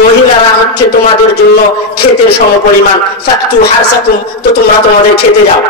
মহিলারা হচ্ছে তোমাদের জন্য ক্ষেতের সমপরিমাণ, ফাতু হারসাকুম, তো তোমরা তোমাদের খেতে যাও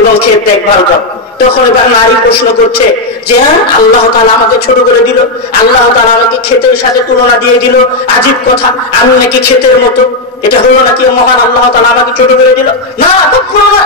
এবং ক্ষেত দেখভাল করো। তখন এবার নারী প্রশ্ন করছে যে হ্যাঁ আল্লাহ তাআলা আমাকে ছোট করে দিল, আল্লাহ তাআলা আমাকে ক্ষেতের সাথে তুলনা দিয়ে দিল, আজীব কথা, আমি নাকি ক্ষেতের মতো, এটা হলো নাকি মহান আল্লাহ তাআলা আমাকে ছোট করে দিল? না, কখনো না।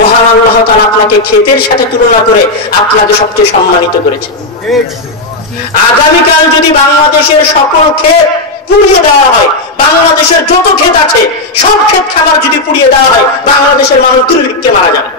মহান আল্লাহ তাআলা আপনাকে ক্ষেতের সাথে তুলনা করে আপনাকে সবচেয়ে সম্মানিত করেছেন। আগামীকাল যদি বাংলাদেশের সকল ক্ষেত পুড়িয়ে দেওয়া হয়, বাংলাদেশের যত ক্ষেত আছে সব ক্ষেত খামার যদি পুড়িয়ে দেওয়া হয়, বাংলাদেশের মানুষ দুর্ভিক্ষে মারা যাবে।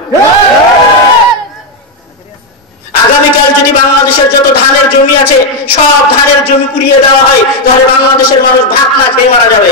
আগামীকাল যদি বাংলাদেশের যত ধানের জমি আছে সব ধানের জমি পুড়িয়ে দেওয়া হয়, তাহলে বাংলাদেশের মানুষ ভাত না খেয়ে মারা যাবে।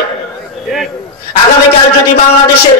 আগামীকাল যদি বাংলাদেশের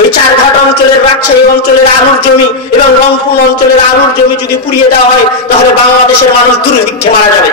ওই চারঘাট অঞ্চলের, রাজশাহী অঞ্চলের আলুর জমি এবং রংপুর অঞ্চলের আলুর জমি যদি পুড়িয়ে দেওয়া হয়, তাহলে বাংলাদেশের মানুষ দুর্ভিক্ষে মারা যাবে।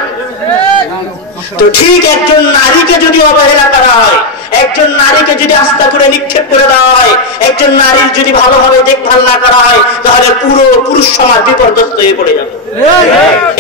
তো ঠিক একজন নারীকে যদি অবহেলা করা হয়, একজন নারীকে যদি আস্থা করে নিক্ষেপ করে দেওয়া হয়, একজন নারীর যদি ভালোভাবে দেখভাল না করা হয়, তাহলে পুরো পুরুষ সমাজ বিপর্যস্ত হয়ে পড়ে যাবে।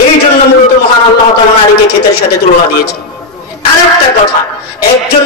এই জন্য মূলত মহান আল্লাহ তাআলা নারীকে ক্ষেতের সাথে তুলনা দিয়েছেন। আরেকটা কথা, একজন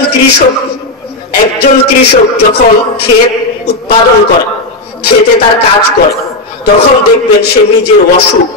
কৃষক যখন ক্ষেত উৎপাদন করে, ক্ষেতে তার কাজ করে, তখন দেখবেন সে নিজের অসুখ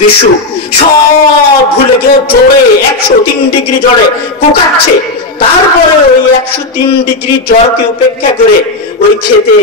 বিসুখ সব ভুলে গিয়ে জ্বরে 103 ডিগ্রি জ্বরে কোকাচ্ছে। তারপরে ওই 103 ডিগ্রি জ্বরকে উপেক্ষা করে ওই ক্ষেতে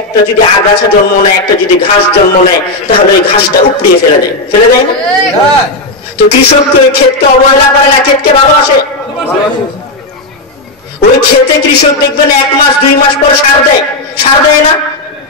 একটা যদি আগাছা জন্ম নেয়, একটা যদি ঘাস জন্ম নেয়, তাহলে ওই ঘাসটা উপড়িয়ে ফেলে দেয় না? তো কৃষককে ওই ক্ষেতকে অবহেলা করে না, ক্ষেতকে ভালোবাসে। ওই ক্ষেতে কৃষক দেখবেন 1 মাস 2 মাস পর সার দেয় না,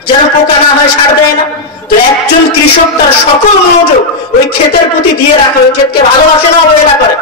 যেন পোকা না হয়, সার দেয় না। তো একজন কৃষক তার সকল মনোযোগ ওই ক্ষেতের প্রতি দিয়ে রাখে, ওই ক্ষেতকে ভালোবাসে না অবহেলা করে?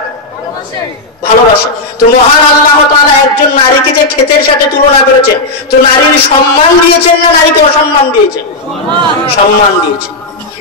ভালোবাসে। তো মহান আল্লাহ তাআলা একজন নারীকে যে ক্ষেতের সাথে তুলনা করেছেন, তো নারীর সম্মান দিয়েছেন না নারীকে অসম্মান দিয়েছেন? সম্মান দিয়েছেন।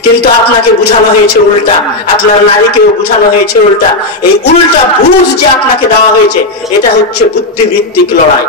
কিন্তু আপনাকে বুঝানো হয়েছে উল্টা, আপনার নারীকেও বুঝানো হয়েছে উল্টা। এই উল্টা বুঝ যে আপনাকে দেওয়া হয়েছে, এটা হচ্ছে বুদ্ধিভিত্তিক লড়াই।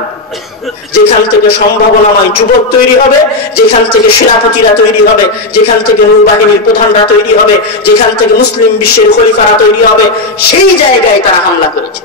যেখান থেকে সম্ভাবনাময় যুবক তৈরি হবে, যেখান থেকে সেনাপতিরা তৈরি হবে, যেখান থেকে নৌবাহিনীর প্রধানরা তৈরি হবে, যেখান থেকে মুসলিম বিশ্বের খলিফারা তৈরি হবে, সেই জায়গায় তারা হামলা করেছে,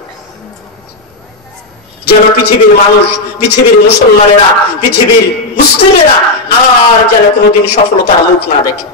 যেন পৃথিবীর মানুষ, পৃথিবীর মুসলমানেরা, পৃথিবীর মুসলিমেরা আর যেন কোনোদিন সফলতার মুখ না দেখে।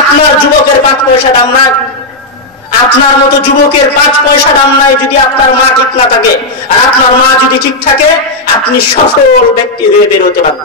আপনার যুবকের 5 পয়সা দাম নাই, আপনার মতো যুবকের 5 পয়সা দাম নাই যদি আপনার মা ঠিক না থাকে। আর আপনার মা যদি ঠিক থাকে, আপনি সফল ব্যক্তি হয়ে বের হতে বাধ্য।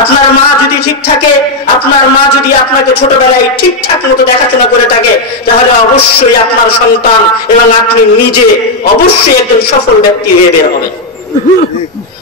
আপনার মা যদি ঠিক থাকে, আপনার মা যদি আপনাকে ছোটবেলায় ঠিকঠাক মতো দেখাশোনা করে থাকে, তাহলে অবশ্যই আপনার সন্তান এবং আপনি নিজে অবশ্যই একজন সফল ব্যক্তি হয়ে বের হবেন।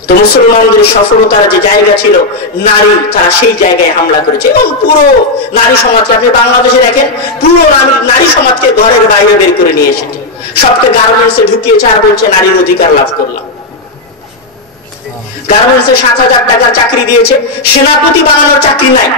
তো মুসলমানদের সফলতার যে জায়গা ছিল নারী, তারা সেই জায়গায় হামলা করেছে। এবং পুরো নারী সমাজকে আপনি বাংলাদেশে দেখেন, পুরো নারী সমাজকে ঘরের বাইরে বের করে নিয়ে এসেছে, সবকে গার্মেন্টসে ঢুকিয়েছে আর বলছে নারীর অধিকার লাভ করলাম। গার্মেন্টসে 7,000 টাকার চাকরি দিয়েছে, সেনাপতি বানানোর চাকরি নাই।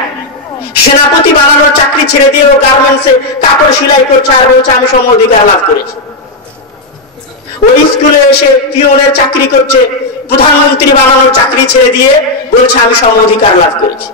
সেনাপতি বানানোর চাকরি ছেড়ে দিয়ে ও গার্মেন্টসে কাপড় সেলাই করছে আর বলছে আমি সম অধিকার লাভ করেছি। ওই স্কুলে এসে পিয়নের চাকরি করছে, প্রধানমন্ত্রী বানানোর চাকরি ছেড়ে দিয়ে বলছে আমি সম অধিকার লাভ করেছি।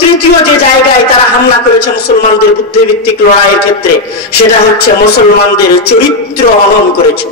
তৃতীয় যে জায়গায় তারা হামলা করেছে মুসলমানদের বুদ্ধিভিত্তিক লড়াইয়ের ক্ষেত্রে, সেটা হচ্ছে মুসলমানদের চরিত্র হনন করেছে।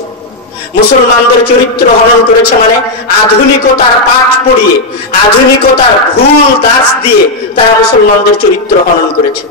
মুসলমানদের চরিত্র হনন করেছে মানে আধুনিকতার পাঠ পড়িয়ে, আধুনিকতার ভুল দাস দিয়ে তারা মুসলমানদের চরিত্র হনন করেছে।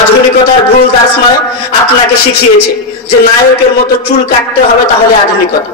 আধুনিকতার ভুল দাস মানে আপনাকে শিখিয়েছে যে নায়কের মতো চুল কাটতে হবে, তাহলে আধুনিকতা।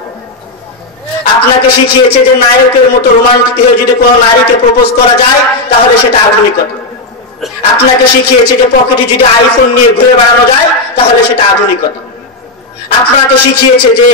আপনাকে শিখিয়েছে যে নায়কের মতো রোমান্টিক হয়ে যদি কোনো নারীকে প্রপোজ করা যায়, তাহলে সেটা আধুনিকতা। আপনাকে শিখিয়েছে যে পকেটে যদি আইফোন নিয়ে ঘুরে বেড়ানো যায়, তাহলে সেটা আধুনিকতা। আপনাকে শিখিয়েছে যে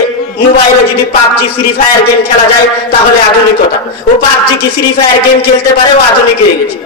মোবাইলে যদি পাবজি ফ্রি ফায়ার গেম খেলা যায়, তাহলে আধুনিকতা। ও পাবজি কি ফ্রি ফায়ার গেম খেলতে পারে, ও আধুনিক হয়ে গেছে।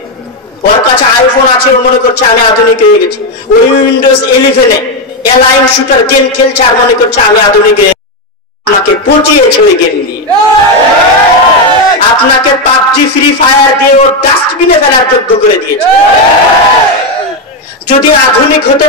ওর কাছে আইফোন আছে, ও মনে করছে আমি আধুনিক হয়ে গেছি। ওই উইন্ডোজ 11 এলাইন শুটার গেম খেলছে আর মনে করছে আমি আধুনিক হয়ে গেছি। আপনাকে পচিয়েছে ওই গেম দিয়ে, আপনাকে পাবজি ফ্রি ফায়ার দিয়ে ও ডাস্টবিনে ফেলার যোগ্য করে দিয়েছে। যদি আধুনিক হতে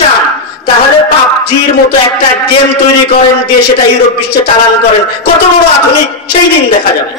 চান তাহলে পাবজির মতো একটা গেম তৈরি করেন, দিয়ে সেটা ইউরোপ বিশ্বে চালান করেন। কত বড় আধুনিক সেই দিন দেখা যাবে।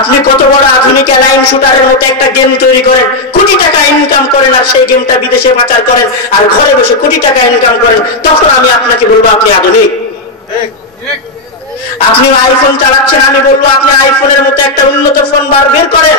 আপনি কত বড় আধুনিক এলাইন শুটারের মতো একটা গেম তৈরি করেন, কোটি টাকা ইনকাম করেন, আর সেই গেমটা বিদেশে পাচার করেন, আর ঘরে বসে কোটি টাকা ইনকাম করেন, তখন আমি আপনাকে বলবো আপনি আধুনিক। আপনি আইফোন চালাচ্ছেন, আমি বলবো আপনি আইফোনের মতো একটা উন্নত ফোন বের করেন,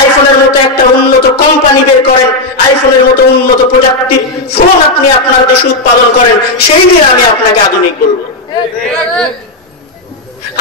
আইফোনের মতো একটা উন্নত কোম্পানি বের করেন, আইফোনের মতো উন্নত প্রযুক্তির ফোন আপনি আপনার দেশে উৎপাদন করেন, সেই দিন আমি আপনাকে আধুনিক বলবো।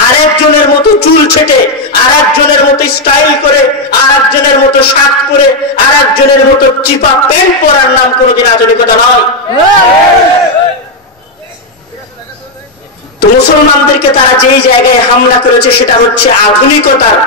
আরেকজনের মতো চুল ছেটে, আরেকজনের মতো স্টাইল করে, আরেকজনের মতো শার্ট পরে, আরেকজনের মতো চিপা প্যান্ট পরার নাম কোনোদিন আধুনিকতা নয়। তো মুসলমানদেরকে তারা যেই জায়গায় হামলা করেছে সেটা হচ্ছে আধুনিকতার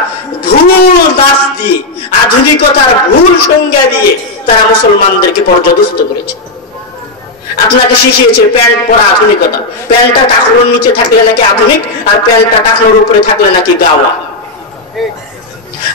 ভুল দাস দিয়ে, আধুনিকতার ভুল সংজ্ঞা দিয়ে তারা মুসলমানদেরকে পর্যদস্ত করেছে। আপনাকে শিখিয়েছে প্যান্ট পরা আধুনিকতা, প্যান্টটা টাকনোর নিচে থাকলে নাকি আধুনিক, আর প্যান্টটা টাকনোর উপরে থাকলে নাকি গাওয়া।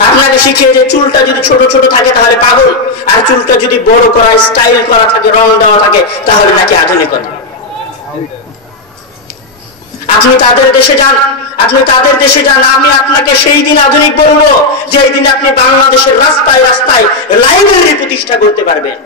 আপনাকে শিখিয়েছে চুলটা যদি ছোট ছোট থাকে তাহলে পাগল, আর চুলটা যদি বড় করা স্টাইল করা থাকে, রং দেওয়া থাকে, তাহলে নাকি আধুনিকতা। আপনি তাদের দেশে যান, আপনি তাদের দেশে যান, আমি আপনাকে সেই দিন আধুনিক বলবো যেই দিন আপনি বাংলাদেশের রাস্তায় রাস্তায় লাইব্রেরি প্রতিষ্ঠা করতে পারবেন।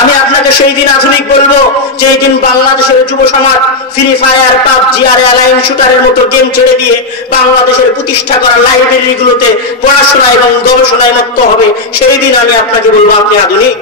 আমি আপনাকে সেই দিন আধুনিক বলবো যেই দিন বাংলাদেশের যুব সমাজ ফ্রি ফায়ার, পাবজি আর অনলাইন শুটারের মতো গেম ছেড়ে দিয়ে বাংলাদেশের প্রতিষ্ঠা করা লাইব্রেরি গুলোতে পড়াশোনা এবং গবেষণায় মত্ত হবে, সেই দিন আমি আপনাকে বলবো আপনি আধুনিক।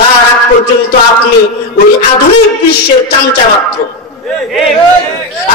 তার আগ পর্যন্ত আপনি ওই আধুনিক বিশ্বের চামচা মাত্র।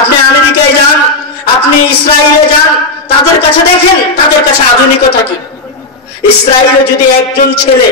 আপনি আমেরিকায় যান, আপনি ইসরায়েলে যান, তাদের কাছে দেখেন তাদের কাছে আধুনিকতা কি। ইসরায়েলে যদি একজন ছেলে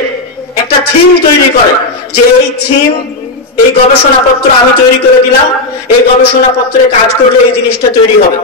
একটা থিম তৈরি করে যে এই থিম, এই গবেষণাপত্র আমি তৈরি করে দিলাম, এই গবেষণাপত্রে কাজ করলে এই জিনিসটা তৈরি হবে,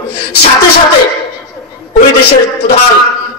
সাথে সাথে ওই দেশের প্রধান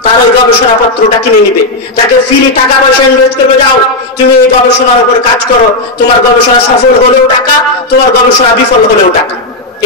তার ওই গবেষণাপত্রটা কিনে নিবে, তাকে ফ্রি টাকা পয়সা ইনভেস্ট করবে, যাও তুমি এই গবেষণার উপর কাজ করো, তোমার গবেষণা সফল হলেও টাকা, তোমার গবেষণা বিফল হলেও টাকা।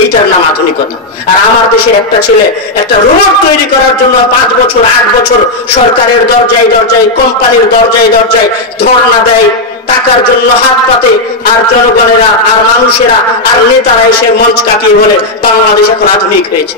এইটার নাম আধুনিকতা। আর আমার দেশের একটা ছেলে একটা রোবট তৈরি করার জন্য 5 বছর 8 বছর সরকারের দরজায় দরজায়, কোম্পানির দরজায় দরজায় ধর্ণা দেয়, টাকার জন্য হাত পাতে, আর জনগণেরা আর মানুষেরা আর নেতারা এসে মঞ্চ কাটিয়ে বলে বাংলাদেশ এখন আধুনিক হয়েছে।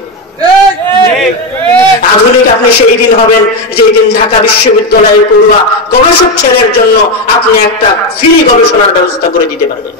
আধুনিক আপনি সেই দিন হবেন যেই দিন ঢাকা বিশ্ববিদ্যালয়ের পড়ুয়া গবেষক ছেলের জন্য আপনি একটা ফ্রি গবেষণার ব্যবস্থা করে দিতে পারবেন।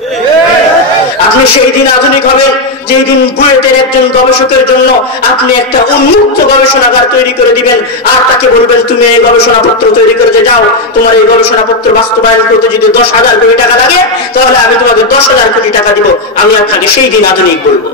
আপনি সেই দিন আধুনিক হবেন যেই দিন বুয়েটের একজন গবেষকের জন্য আপনি একটা উন্মুক্ত গবেষণাগার তৈরি করে দিবেন, আর তাকে বলবেন তুমি এই গবেষণাপত্র তৈরি করতে যাও, তোমার এই গবেষণাপত্র বাস্তবায়ন করতে যদি 10,000 কোটি টাকা লাগে তাহলে আমি তোমাকে 10,000 কোটি টাকা দিব। আমি আপনাকে সেই দিন আধুনিক বলবো।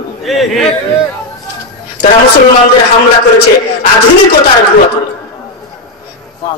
তারা মুসলমানদের হামলা করেছে আধুনিকতার ধোঁয়া তুলে।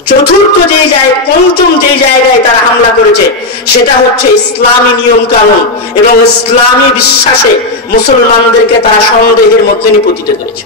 চতুর্থ যেই জায়গায়, পঞ্চম যেই জায়গায় তারা হামলা করেছে সেটা হচ্ছে ইসলামী নিয়ম কানুন এবং ইসলামী বিশ্বাসে মুসলমানদেরকে তারা সন্দেহের মধ্যে নিপতিত করেছে।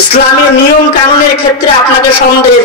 ইসলামী নিয়ম কানুনের ক্ষেত্রে আপনাকে সন্দেহে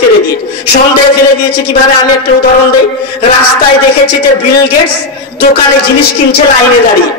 ফেলে দিয়েছে কিভাবে আমি একটা উদাহরণ দেই। রাস্তায় দেখেছি যে বিল গেটস দোকানে জিনিস কিনছে লাইনে দাঁড়িয়ে,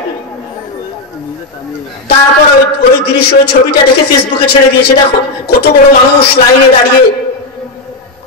তারপর ওই দৃশ্য, ওই ছবিটা দেখে ফেসবুকে ছেড়ে দিয়েছে, দেখো কত বড় মানুষ লাইনে দাঁড়িয়ে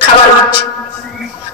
খাবার নিচ্ছে।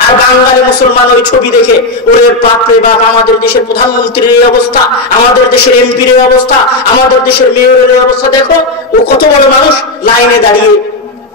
আর বাঙালি মুসলমান ওই ছবি দেখে ওরে বাপরে বাপ, আমাদের দেশের প্রধানমন্ত্রীর এই অবস্থা, আমাদের দেশের এমপির এই অবস্থা, আমাদের দেশের মেয়রের এই অবস্থা, দেখো ও কত বড় মানুষ লাইনে দাঁড়িয়ে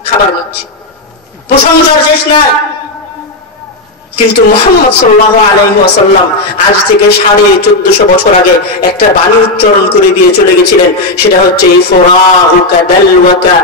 খাবার নিচ্ছে। প্রশংসার শেষ নাই। কিন্তু মুহাম্মদ সাল্লাল্লাহু আলাইহি ওয়াসাল্লাম আজ থেকে 1450 বছর আগে একটা বাণী উচ্চারণ করে দিয়ে চলে গেছিলেন, সেটা হচ্ছে ইফরাহুকা দালওয়াকা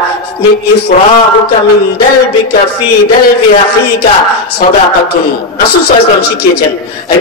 মিন ইফরাহুকা মিন দালবিকা ফি দালবি আখিকা সাদাকাতুন। রাসূল সাল্লাল্লাহু আলাইহি ওয়াসাল্লাম শিখিয়েছেন,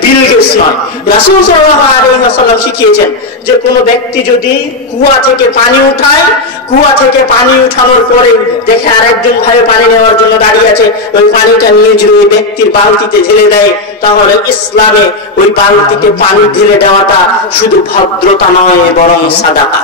বিল গেটস নয়, রাসূল সাল্লাল্লাহু আলাইহি ওয়াসাল্লাম শিখিয়েছেন যে কোন ব্যক্তি যদি কুয়া থেকে পানি উঠায়, কুয়া থেকে পানি উঠানোর পরে দেখে আরেকজন ভাই পানি নেওয়ার জন্য দাঁড়িয়ে আছে, ওই পানিটা নিয়ে যদি ওই ব্যক্তির বালতিতে ঢেলে দেয়, তাহলে ইসলামে ওই বালতিতে পানি ঢেলে দেওয়াটা শুধু ভদ্রতা নয় বরং সাদাকা।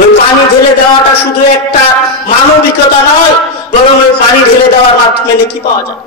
ওই পানি ঢেলে দেওয়াটা শুধু একটা মানবিকতা নয় বরং ওই পানি ঢেলে দেওয়ার মাধ্যমে নেকি পাওয়া যায়।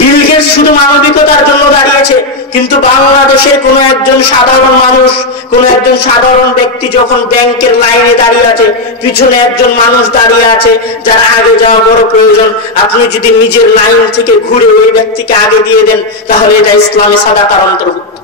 বিল গেটস শুধু মানবিকতার জন্য দাঁড়িয়েছে, কিন্তু বাংলাদেশের কোন একজন সাধারণ মানুষ, কোন একজন সাধারণ ব্যক্তি যখন ব্যাংকের লাইনে দাঁড়িয়ে আছে, পিছনে একজন মানুষ দাঁড়িয়ে আছে যার আগে যাওয়া বড় প্রয়োজন, আপনি যদি নিজের লাইন থেকে ঘুরে ওই ব্যক্তিকে আগে দিয়ে দেন তাহলে এটা ইসলামে সাদাকার অন্তর্ভুক্ত।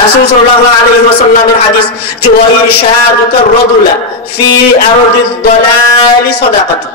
রাসূল সাল্লাল্লাহু আলাইহি ওয়াসাল্লামের হাদিস যে ওয়াইরশাদুকার রাজুলা ফি আরদিদ দালালি সাদাকাতুন।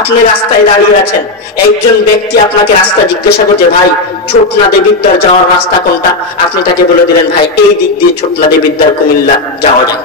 আপনি রাস্তায় দাঁড়িয়ে আছেন, একজন ব্যক্তি আপনাকে রাস্তা জিজ্ঞাসা করছে, ভাই ছোটনা দেবিদ্বার যাওয়ার রাস্তা কোনটা? আপনি তাকে বলে দিলেন, ভাই এই দিক দিয়ে ছোটনা দেবিদ্বার কুমিল্লা যাওয়া যায়।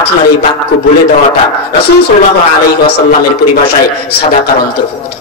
আপনার এই বাক্য বলে দেওয়াটা রাসূল সাল্লাল্লাহু আলাইহি ওয়াসাল্লামের পরিভাষায় সাদাকার অন্তর্ভুক্ত।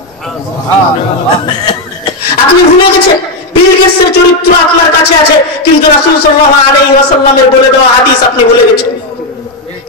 আপনি ভুলে গেছেন বিল গেটসের চরিত্র আপনার কাছে আছে, কিন্তু রাসূল সাল্লাল্লাহু আলাইহি ওয়াসাল্লামের বলে দেওয়া হাদিস আপনি ভুলে গেছেন।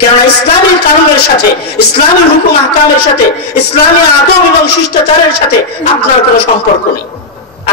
কেননা ইসলামের কানুনের সাথে, ইসলামের হুকুম আহকামের সাথে, ইসলামী আদব এবং শিষ্টাচারের সাথে আপনার কোনো সম্পর্ক নেই।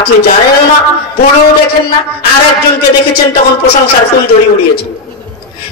আপনি জানেন না, পড়েও দেখেন না, আর একজনকে দেখেছেন তখন প্রশংসার ফুল ঝড়ি উড়িয়েছে।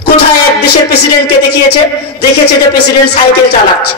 কোথায় এক দেশের প্রেসিডেন্টকে দেখেছে যে প্রেসিডেন্ট সাইকেল চালাচ্ছে,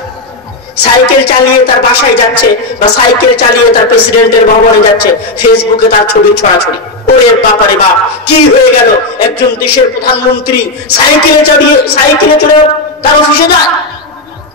সাইকেল চালিয়ে তার বাসায় যাচ্ছে বা সাইকেল চালিয়ে তার প্রেসিডেন্টের ভবনে যাচ্ছে, ফেসবুকে তার ছবি ছড়াছড়ি। ওরে বাপারে বাপ, কি হয়ে গেল, একজন দেশের প্রধানমন্ত্রী সাইকেলে চড়ে তার অফিসে যায়?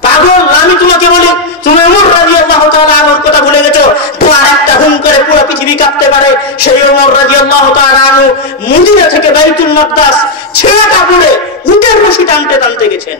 পাগল, আমি তোমাকে বলি, তুমি ওমর রাদিয়াল্লাহু তাআলা আনহুর কথা ভুলে গেছো। তোমার একটা হুম করে পুরো পৃথিবী কাঁপতে পারে সেই ওমর রাদিয়াল্লাহু তাআলা আনহু মদিনা থেকে বাইতুল মাকদাস ছেঁড়া কাপড়ে উটের রশি টানতে টানতে গেছেন।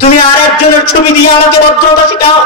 তুমি আর একজনের ছবি দিয়ে আমাকে ভদ্রতা শেখাও?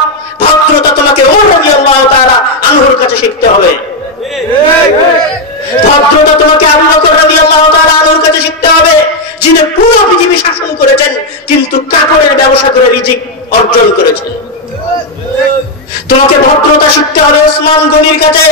ভদ্রতা তোমাকে ওমর রাদিয়াল্লাহু তাআলা আনহুর কাছে শিখতে হবে। ভদ্রতা তোমাকে আবু বকর রাদিয়াল্লাহু তাআলা আনহুর কাছে শিখতে হবে, যিনি পুরো পৃথিবী শাসন করেছেন কিন্তু কাপড়ের ব্যবসা করে রিজিক অর্জন করেছেন। তোমাকে ভদ্রতা শিখতে হবে ওসমান গনির কাছে,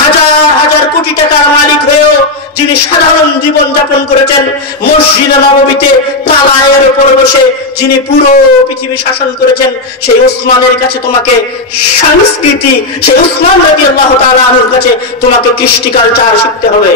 হাজার হাজার কোটি টাকার মালিক হয়েও যিনি সাধারণ জীবন যাপন করেছেন, মসজিদে নববীতে তালায়ের উপর বসে যিনি পুরো পৃথিবী শাসন করেছেন, সেই ওসমানের কাছে তোমাকে সংস্কৃতি, সেই ওসমান রাদিয়াল্লাহু তাআলা আনহুর কাছে তোমাকে কৃষ্টি কালচার শিখতে হবে।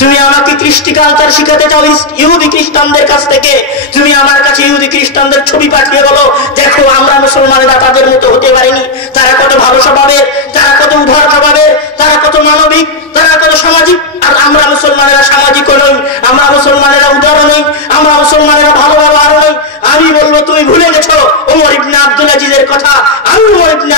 তুমি আমাকে কৃষ্টি কালচার শিখাতে চাও ইহুদি খ্রিস্টানদের কাছ থেকে? তুমি আমার কাছে ইহুদি খ্রিস্টানদের ছবি পাঠিয়ে বলো, দেখো আমরা মুসলমানেরা তাদের মতো হতে পারিনি, তারা কত ভালো স্বভাবের, তারা কত উদার স্বভাবের, তারা কত মানবিক, তারা কত সামাজিক, আর আমরা মুসলমানেরা সামাজিকও নই, আমরা মুসলমানেরা উদার নই, আমরা মুসলমানেরা ভালো ব্যবহার নই। আমি বলবো তুমি ভুলে গেছো ওমর ইবনে আব্দুল আজিজের কথা। আমি ওমর ইবনে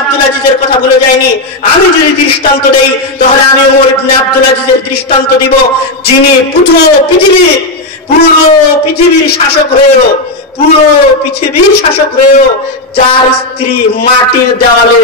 আব্দুল আজিজের কথা ভুলে যাইনি। আমি যদি দৃষ্টান্ত দেই তাহলে আমি ওমর ইবনে আব্দুল আজিজের দৃষ্টান্ত দিব, যিনি পুরো পৃথিবীর শাসক হয়েও যার স্ত্রী মাটির দেওয়ালে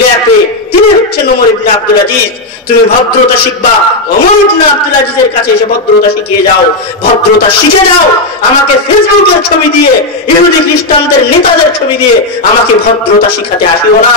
লেপে, তিনি হচ্ছেন ওমর ইবনে আব্দুল আজিজ। তুমি ভদ্রতা শিখবা, ওমর ইবনে আব্দুল আজিজের কাছে এসে ভদ্রতা শিখিয়ে যাও, ভদ্রতা শিখে যাও। আমাকে ফেসবুকের ছবি দিয়ে, ইহুদি খ্রিস্টানদের নেতাদের ছবি দিয়ে আমাকে ভদ্রতা শিখাতে আসিও না।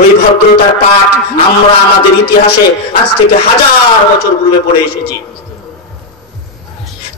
ওই ভদ্রতার পাঠ আমরা আমাদের ইতিহাসে আজ থেকে হাজার বছর পূর্বে পড়ে এসেছি।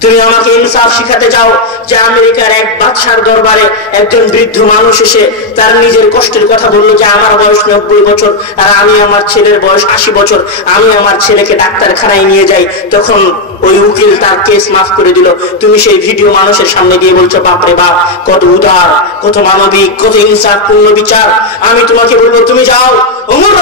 তুমি আমাকে ইনসাফ শিখাতে চাও যে আমেরিকার এক বাদশার দরবারে একজন বৃদ্ধ মানুষ এসে তার নিজের কষ্টের কথা বললো যে আমার বয়স 90 বছর আর আমি আমার ছেলের বয়স 80 বছর, আমি আমার ছেলেকে ডাক্তারখানায় নিয়ে যাই। তখন ওই উকিল তার কেস মাফ করে দিল। তুমি সেই ভিডিও মানুষের সামনে দিয়ে বলছো বাপরে বাপ, কত উদার, কত মানবিক, কত ইনসাফপূর্ণ বিচার। আমি তোমাকে বলবো তুমি যাও ওমর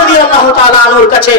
রাদিয়াল্লাহু তাআলা আনহুর কাছে।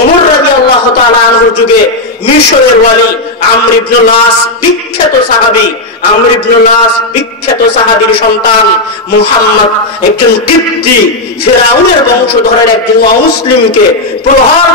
ওমর রাদিয়াল্লাহু তাআলা আনহুর যুগে মিশরের ওয়ালি আমর ইবনুল আস, বিখ্যাত সাহাবী, আমর ইবনুল আস বিখ্যাত সাহাবীর সন্তান মুহাম্মদ একজন কিপ্তি ফেরাউনের বংশধরের একজন অমুসলিমকে প্রহার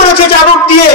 করেছে চাবুক দিয়ে।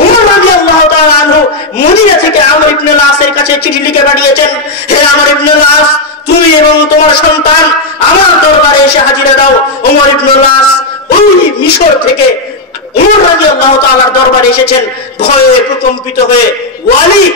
ওমর রাদিয়াল্লাহু তাআলা আনহু মদিনা থেকে আমর ইবনুল আসের কাছে চিঠি লিখে পাঠিয়েছেন, হে আমর ইবনুল আস, তুমি এবং তোমার সন্তান আমার দরবারে এসে হাজিরা দাও। ওমর ইবনুল আস ওই মিশর থেকে ওমর রাদিয়াল্লাহু তাআলার দরবারে এসেছেন ভয়ে প্রকম্পিত হয়ে। ওয়ালি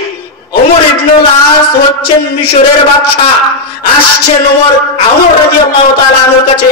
ওমর ইবনুল আস হচ্ছেন মিশরের বাদশা, আসছেন ওমর রাদিয়াল্লাহু তাআলা আনহুর কাছে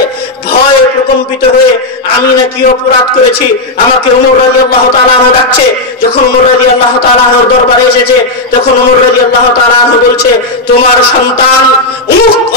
ভয়ে প্রকম্পিত হয়ে, আমি নাকি অপরাধ করেছি, আমাকে ওমর রাদিয়াল্লাহু তাআলা আনহু ডাকছে। যখন ওমর রাদিয়াল্লাহু তাআলা আনহুর দরবারে এসেছে তখন ওমর রাদিয়াল্লাহু তাআলা আনহু বলছে, তোমার সন্তান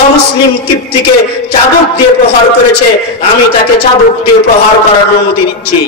অমুসলিম কিপ্তিকে চাবুক দিয়ে প্রহার করেছে, আমি তাকে চাবুক দিয়ে প্রহার করার অনুমতি দিচ্ছি।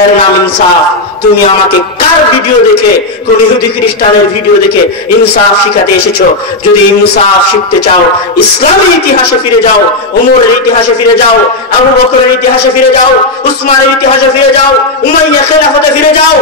এর নাম ইনসাফ। তুমি আমাকে কার ভিডিও দেখে, কোন ইহুদি খ্রিস্টানের ভিডিও দেখে ইনসাফ শিখাতে এসেছো? যদি ইনসাফ শিখতে চাও ইসলামের ইতিহাসে ফিরে যাও, ওমরের ইতিহাসে ফিরে যাও, আবু বকরের ইতিহাসে ফিরে যাও, উসমানের ইতিহাসে ফিরে যাও, উমাইয়া খেলাফতে ফিরে যাও,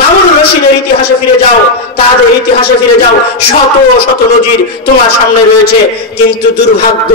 মামুনুর রশিদের ইতিহাসে ফিরে যাও, তাদের ইতিহাসে ফিরে যাও। শত শত নজির তোমার সামনে রয়েছে, কিন্তু দুর্ভাগ্য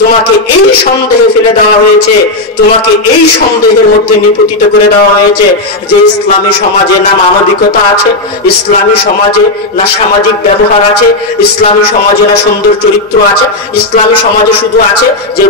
তোমাকে এই সন্দেহে ফেলে দেওয়া হয়েছে, তোমাকে এই সন্দেহের মধ্যে নিপতিত করে দেওয়া হয়েছে যে ইসলামী সমাজে না মানবিকতা আছে, ইসলামী সমাজে না সামাজিক ব্যবহার আছে, ইসলামী সমাজে না সুন্দর চরিত্র আছে, ইসলামী সমাজে শুধু আছে যে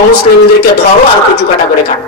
অমুসলিমদেরকে ধরো আর কুচু কাটা করে কাটো।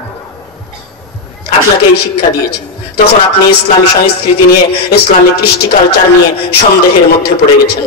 আপনাকে এই শিক্ষা দিয়েছে। তখন আপনি ইসলামী সংস্কৃতি নিয়ে, ইসলামী কৃষ্টি কালচার নিয়ে সন্দেহের মধ্যে পড়ে গেছেন।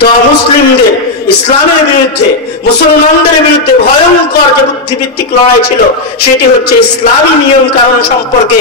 তো মুসলিমদের ইসলামের বিরুদ্ধে মুসলমানদের বিরুদ্ধে ভয়ঙ্কর যে বুদ্ধিভিত্তিক লড়াই ছিল, সেটি হচ্ছে ইসলামী নিয়ম কানুন সম্পর্কে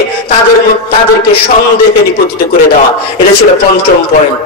তাদেরকে সন্দেহে নিপতিত করে দেওয়া। এটা ছিল পঞ্চম পয়েন্ট।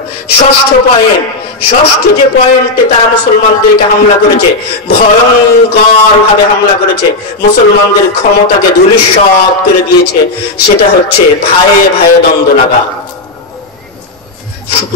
ষষ্ঠ যে পয়েন্টে তারা মুসলমানদেরকে হামলা করেছে, ভয়ঙ্কর ভাবে হামলা করেছে, মুসলমানদের ক্ষমতাকে ধূলিসাৎ করে দিয়েছে, সেটা হচ্ছে ভাইয়ে ভাইয়ে দ্বন্দ্ব লাগা।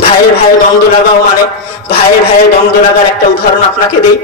ভাইয়ে ভাইয়ে দ্বন্দ্ব লাগাও মানে, ভাইয়ে ভাইয়ে দ্বন্দ্ব লাগার একটা উদাহরণ আপনাকে দেই।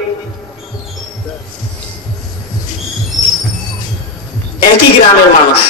একই গ্রামের মানুষ,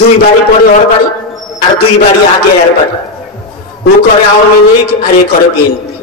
দুই বাড়ি পরে ওর বাড়ি, আর দুই বাড়ি আগে এর বাড়ি। ও করে আওয়ামী লীগ আর এ করে বিএনপি।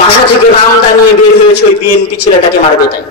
বাসা থেকে রামদা নিয়ে বের হয়েছে ওই বিএনপি ছেলেটাকে মারবে তাই,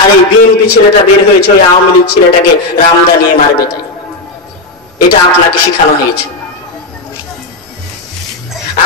আর এই বিএনপি ছেলেটা বের হয়েছে ওই আওয়ামী লীগ ছেলেটাকে রামদা নিয়ে মারবে তাই। এটা আপনাকে শেখানো হয়েছে।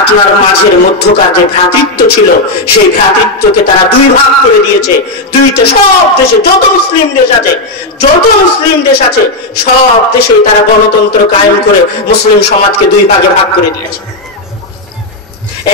আপনার মাঝের মধ্যকার যে ভ্রাতৃত্ব ছিল, সেই ভ্রাতৃত্বকে তারা দুই ভাগ করে দিয়েছে। দুইটা সব দেশে যত মুসলিম দেশ আছে সব দেশে তারা গণতন্ত্র কায়েম করে মুসলিম সমাজকে দুই ভাগে ভাগ করে দিয়েছে।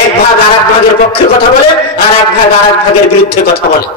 এক ভাগ আর এক ভাগের পক্ষে কথা বলে, আর এক ভাগ আর এক ভাগের বিরুদ্ধে কথা বলে।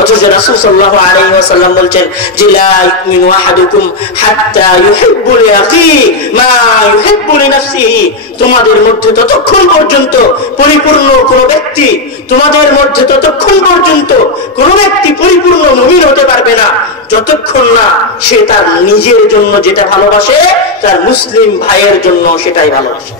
অথচ রাসূল সাল্লাল্লাহু আলাইহি ওয়াসাল্লাম বলছেন যে লা ইউমিনু আহাদুকুম হাত্তা ইউহিব্বু লিআখিহি মা ইউহিব্বু লিনাফসিহি। তোমাদের মধ্যে ততক্ষণ পর্যন্ত পরিপূর্ণ কোন ব্যক্তি, তোমাদের মধ্যে ততক্ষণ পর্যন্ত কোন ব্যক্তি পরিপূর্ণ মুমিন হতে পারবে না যতক্ষণ না সে তার নিজের জন্য যেটা ভালোবাসে তার মুসলিম ভাইয়ের জন্য সেটাই ভালোবাসে।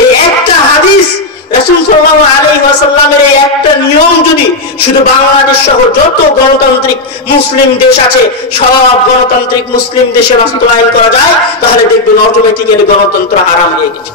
এই একটা হাদিস, রাসূল সাল্লাল্লাহু আলাইহি ওয়াসাল্লামের এই একটা নিয়ম যদি শুধু বাংলাদেশ সহ যত গণতান্ত্রিক মুসলিম দেশ আছে সব গণতান্ত্রিক মুসলিম দেশে বাস্তবায়ন করা যায়, তাহলে দেখবেন অটোমেটিক্যালি গণতন্ত্র হারাম হয়ে গেছে।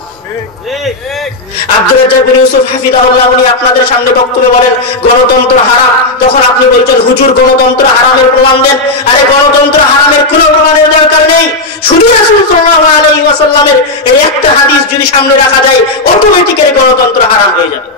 আব্দুর রাজ্জাক বিন ইউসুফ হাফিজাহুল্লাহ উনি আপনাদের সামনে বক্তব্য বলেন গণতন্ত্র হারাম, তখন আপনি বলছেন হুজুর গণতন্ত্র হারামের প্রমাণ দেন। আরে গণতন্ত্র হারামের কোনো প্রমাণের দরকার নেই, শুধু রাসূল সাল্লাল্লাহু আলাইহি ওয়াসাল্লামের এই একটা হাদিস যদি সামনে রাখা যায় অটোমেটিক্যালি গণতন্ত্র হারাম হয়ে যাবে।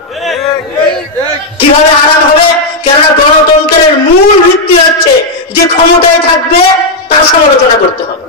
কিভাবে হারাম হবে? কেননা গণতন্ত্রের মূল ভিত্তি হচ্ছে যে ক্ষমতায় থাকবে তার সমালোচনা করতে হবে,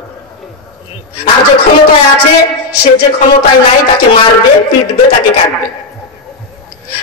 আর যে ক্ষমতায় আছে সে যে ক্ষমতায় নাই তাকে মারবে, পিটবে, তাকে কাটবে।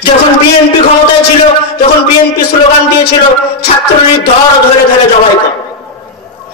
যখন বিএনপি ক্ষমতায় ছিল তখন বিএনপি স্লোগান দিয়েছিল ছাত্রলীগ ধর ধরে ধরে জবাই কর,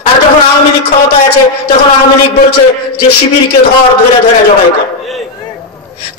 আর যখন আওয়ামী লীগ ক্ষমতায় আছে তখন আওয়ামী লীগ বলছে যে শিবিরকে ধর ধরে ধরে জবাই কর।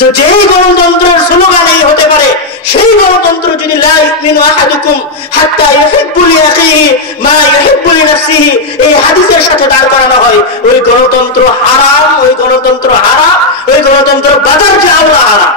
তো যেই গণতন্ত্রের স্লোগান এই হতে পারে, সেই গণতন্ত্র যদি লা ইউমিনু আহাদুকুম হাত্তা ইউহিব্বু লিআখিহি মা ইউহিব্বু লিনাফসিহি এই হাদিসের সাথে দাঁড় করানো হয়, ওই গণতন্ত্র হারাম, ওই গণতন্ত্র হারাম, ওই গণতন্ত্র বাজার যে আল্লাহ হারাম।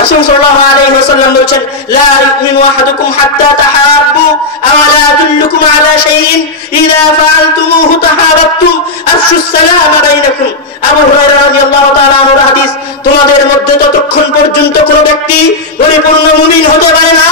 রাসূল সাল্লাল্লাহু আলাইহি ওয়াসাল্লাম বলেন লা ইউমিনু আহাদুকুম হাত্তা তাহাব্বু আওয়ালা আদুল্লুকুম আলা শাইইন ইযা ফাআলতুমুহু তাহাবাবতুম আফশুস সালামা বাইনাকুম। আবু হুরায়রা রাদিয়াল্লাহু তাআলা আনহুর হাদিস, তোমাদের মধ্যে ততক্ষণ পর্যন্ত কোন ব্যক্তি পরিপূর্ণ মুমিন হতে পারে না,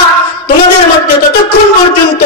তোমাদের মধ্যে ততক্ষণ পর্যন্ত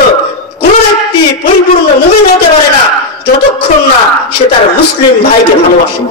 কোন ব্যক্তি পরিপূর্ণ মুমিন হতে পারে না যতক্ষণ না সে তার মুসলিম ভাইকে ভালোবাসে।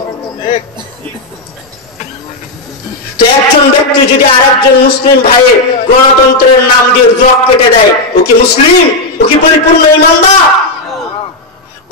তো একজন ব্যক্তি যদি আরেকজন মুসলিম ভাইয়ের গণতন্ত্রের নাম দিয়ে রক কেটে দেয়, ও কি মুসলিম? ও কি পরিপূর্ণ ঈমানদার?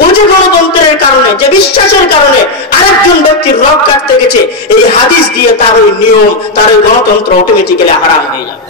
ও যে গণতন্ত্রের কারণে, যে বিশ্বাসের কারণে আরেকজন ব্যক্তির রক কাটতে গেছে, এই হাদিস দিয়ে তার ওই নিয়ম, তার ওই গণতন্ত্র অটোমেটিক্যালি হারাম হয়ে যাবে।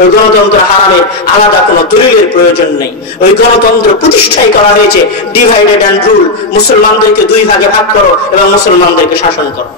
ওই গণতন্ত্র হারামের আলাদা কোনো দলিলের প্রয়োজন নেই। ওই গণতন্ত্র প্রতিষ্ঠাই করা হয়েছে ডিভাইডেড অ্যান্ড রুল, মুসলমানদেরকে দুই ভাগে ভাগ করো এবং মুসলমানদেরকে শাসন করো।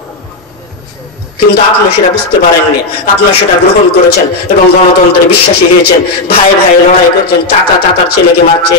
কিন্তু আপনি সেটা বুঝতে পারেননি, আপনারা সেটা গ্রহণ করেছেন এবং গণতন্ত্রে বিশ্বাসী হয়েছেন। ভাই ভাই লড়াই করছেন, চাচা চাচার ছেলেকে মারছে,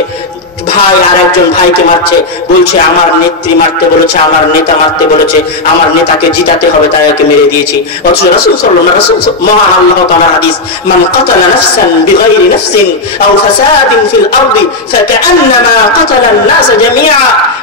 ভাই আর একজন ভাইকে মারছে, বলছে আমার নেত্রী মারতে বলেছে, আমার নেতা মারতে বলেছে, আমার নেতাকে জিতাতে হবে, তাই ওকে মেরে দিয়েছি। অথচ রাসূল সাল্লাল্লাহু আলাইহি ওয়াসাল্লাম মহান আল্লাহ তাআলার হাদিস, মান কাতালা নাফসান বিগাইরি নাফসিন আও ফাসাদিন ফিল আরদি ফাকান্নামা কাতালান নাস জামিআ।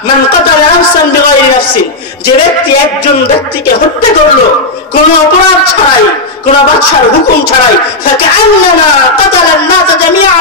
মান কাতালা নাফসান বিগাইরি নাফসিন, যে ব্যক্তি একজন ব্যক্তিকে হত্যা করলো কোন অপরাধ ছাড়াই, কোন বাদশার হুকুম ছাড়াই, ফাকান্নামা কাতালান নাস জামিআ,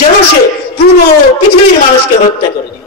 যেন সে পুরো পৃথিবীর মানুষকে হত্যা করে দিল।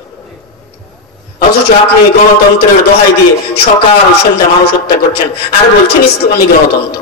অথচ আপনি গণতন্ত্রের দোহাই দিয়ে সকাল সন্ধ্যা মানুষ হত্যা করছেন আর বলছেন ইসলামী গণতন্ত্র।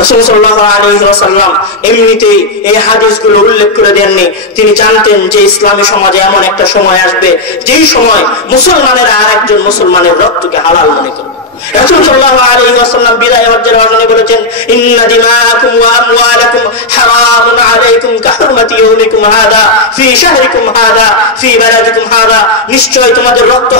রাসূল সাল্লাল্লাহু আলাইহি ওয়াসাল্লাম এমনিতেই এই হাদিসগুলো উল্লেখ করে দেননি, তিনি জানতেন যে ইসলামী সমাজে এমন একটা সময় আসবে যেই সময় মুসলমানেরা আরেকজন মুসলমানের রক্তকে হালাল মনে করবে। রাসূল সাল্লাল্লাহু আলাইহি ওয়াসাল্লাম বিদায় হজ্জের ভাষণে বলেছেন, ইন্না দিমাআকুম ওয়া আমওয়ালাকুম হারামুন আলাইকুম কাহুরমাতি ইয়াউমিকুম হাদা ফি শাহরিকুম হাদা ফি বালাদিকুম হাদা, নিশ্চয় তোমাদের রক্ত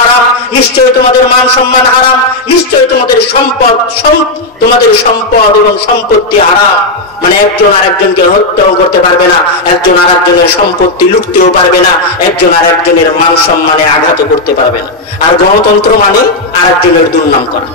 হারাম, নিশ্চয় তোমাদের মান সম্মান হারাম, নিশ্চয় তোমাদের সম্পদ এবং সম্পত্তি হারাম। মানে একজন আরেকজনকে হত্যাও করতে পারবে না, একজন আরেকজনের সম্পত্তি লুটতেও পারবে না, একজন আরেকজনের মান সম্মানে আঘাত করতে পারবে না। আর গণতন্ত্র মানে আরেকজনের দুর্নাম করা।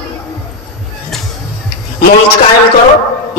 মঞ্চ কায়েম করো,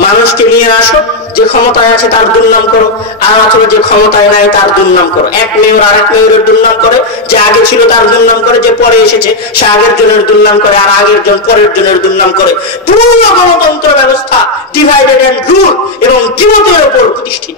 মানুষকে নিয়ে আসো, যে ক্ষমতায় আছে তার দুর্নাম করো, আর অথবা যে ক্ষমতায় নাই তার দুর্নাম করো। এক মেয়র আরেক মেয়রের দুর্নাম করে, যে আগে ছিল তার দুর্নাম করে, যে পরে এসেছে সে আগের জনের দুর্নাম করে, আর আগের জন পরের জনের দুর্নাম করে। পুরো গণতন্ত্র ব্যবস্থা ডিভাইডেড এন্ড রুল এবং কিমতের উপর প্রতিষ্ঠিত।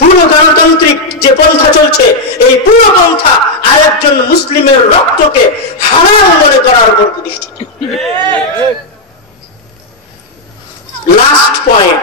পুরো গণতান্ত্রিক যে পন্থা চলছে, এই পুরো পন্থা আরেকজন মুসলিমের রক্তকে হারাম মনে করার উপর প্রতিষ্ঠিত। লাস্ট পয়েন্ট,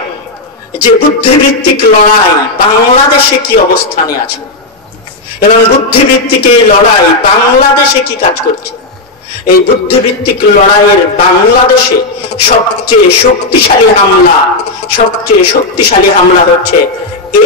যে বুদ্ধিবৃত্তিক লড়াই বাংলাদেশে কি অবস্থানে আছে এবং বুদ্ধিবৃত্তিক এই লড়াই বাংলাদেশে কি কাজ করছে। এই বুদ্ধিবৃত্তিক লড়াইয়ের বাংলাদেশে সবচেয়ে শক্তিশালী হামলা হচ্ছে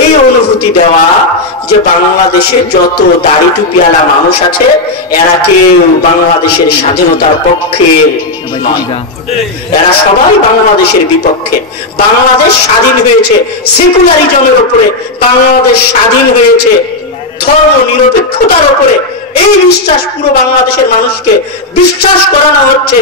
এই অনুভূতি দেওয়া যে বাংলাদেশে যত দাড়ি টুপিওয়ালা মানুষ আছে এরা কেউ বাংলাদেশের স্বাধীনতার পক্ষের নয়, এরা সবাই বাংলাদেশের বিপক্ষে। বাংলাদেশ স্বাধীন হয়েছে সেকুলারিজমের উপরে, বাংলাদেশ স্বাধীন হয়েছে ধর্ম নিরপেক্ষতার উপরে। এই বিশ্বাস পুরো বাংলাদেশের মানুষকে বিশ্বাস করানো হচ্ছে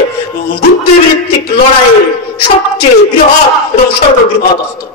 বুদ্ধিবৃত্তিক লড়াইয়ের সবচেয়ে বৃহৎ এবং সর্ববৃহৎ অস্ত্র।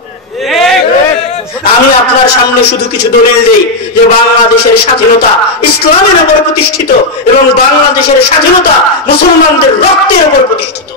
আমি আপনার সামনে শুধু কিছু দলিল দেই যে বাংলাদেশের স্বাধীনতা ইসলামের উপর প্রতিষ্ঠিত এবং বাংলাদেশের স্বাধীনতা মুসলমানদের রক্তের উপর প্রতিষ্ঠিত।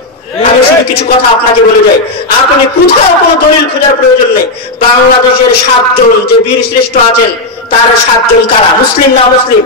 আমি শুধু কিছু কথা আপনাকে বলে যাই, আপনি কোথাও কোনো দলিল খোঁজার প্রয়োজন নেই। বাংলাদেশের 7 জন যে বীর শ্রেষ্ঠ আছেন তার 7 জন কারা? মুসলিম না মুসলিম?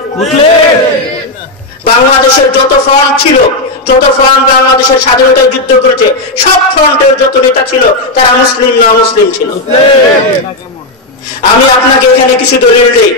বাংলাদেশের যত ফ্রন্ট ছিল, যত ফ্রন্ট বাংলাদেশের স্বাধীনতায় যুদ্ধ করেছে, সব ফ্রন্টের যত নেতা ছিল তারা মুসলিম না মুসলিম ছিল? আমি আপনাকে এখানে কিছু দলিল দেই।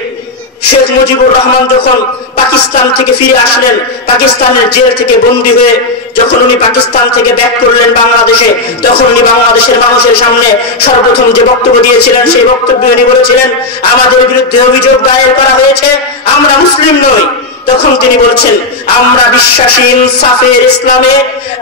শেখ মুজিবুর রহমান যখন পাকিস্তান থেকে ফিরে আসলেন, পাকিস্তানের জেল থেকে বন্দী হয়ে যখন উনি পাকিস্তান থেকে ব্যাক করলেন বাংলাদেশে, তখন উনি বাংলাদেশের মানুষের সামনে সর্বপ্রথম যে বক্তব্য দিয়েছিলেন সেই বক্তব্যে উনি বলেছিলেন, আমাদের বিরুদ্ধে অভিযোগ দায়ের করা হয়েছে, আমরা মুসলিম নই। তখন তিনি বলছেন, আমরা বিশ্বাসী ইনসাফের ইসলামে,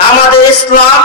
আমাদের ইসলাম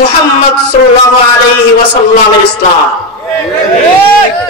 মুহাম্মদ সাল্লাল্লাহু আলাইহি ওয়াসাল্লামের ইসলাম।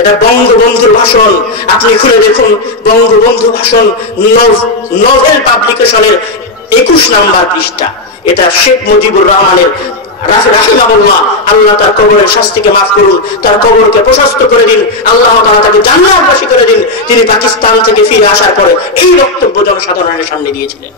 এটা বঙ্গবন্ধুর ভাষণ, আপনি খুলে দেখুন বঙ্গবন্ধু ভাষণ নোভেল পাবলিকেশনের 21 নম্বর পৃষ্ঠা। এটা শেখ মুজিবুর রহমানের রাহিমাহুল্লাহ, আল্লাহ তার কবরের শাস্তিকে মাফ করুন, তার কবরকে প্রশস্ত করে দিন, আল্লাহ তাআলা তাকে জান্নাতবাসী করে দিন। তিনি পাকিস্তান থেকে ফিরে আসার পরে এই বক্তব্য জনসাধারণের সামনে দিয়েছিলেন।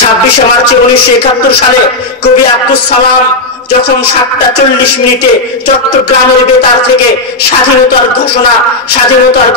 26শে মার্চ 1971 সালে কবি আব্দুস সালাম যখন 7:40 চট্টগ্রামের বেতার থেকে স্বাধীনতার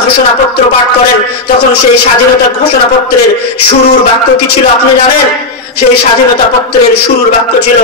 ঘোষণাপত্র পাঠ করেন, তখন সেই স্বাধীনতার ঘোষণাপত্রের শুরুর বাক্য কি ছিল আপনি জানেন? সেই স্বাধীনতা পত্রের শুরুর বাক্য ছিল,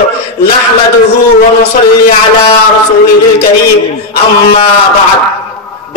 নাহমাদুহু ওয়া নুসাল্লি আলা রাসূলিল কারীম আম্মা বা'দ।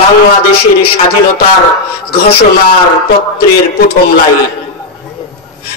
বাংলাদেশের স্বাধীনতার ঘোষণার পত্রের প্রথম লাইন।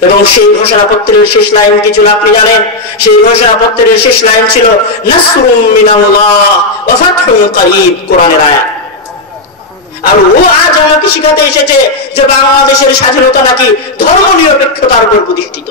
এবং সেই ঘোষণাপত্রের শেষ লাইন কি ছিল আপনি জানেন? সেই ঘোষণাপত্রের শেষ লাইন ছিল, নাসরুম মিনাল্লাহ ওয়া ফাতহুন কারীব, কোরআনের আয়াত। আর ও আজ আমাকে শিখাতে এসেছে যে বাংলাদেশের স্বাধীনতা নাকি ধর্ম নিরপেক্ষতার উপর প্রতিষ্ঠিত,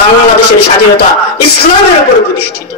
বাংলাদেশের স্বাধীনতা ইসলামের উপর প্রতিষ্ঠিত।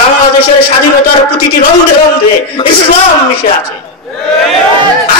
বাংলাদেশের স্বাধীনতার প্রতিটি রন্ধে রন্ধে ইসলাম মিশে আছে।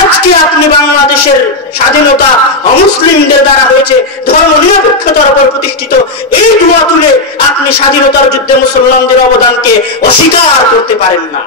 আজকে আপনি বাংলাদেশের স্বাধীনতা অমুসলিমদের দ্বারা হয়েছে, ধর্ম নিরপেক্ষতার উপর প্রতিষ্ঠিত, এই দুয়া তুলে আপনি স্বাধীনতার যুদ্ধে মুসলমানদের অবদানকে অস্বীকার করতে পারেন না।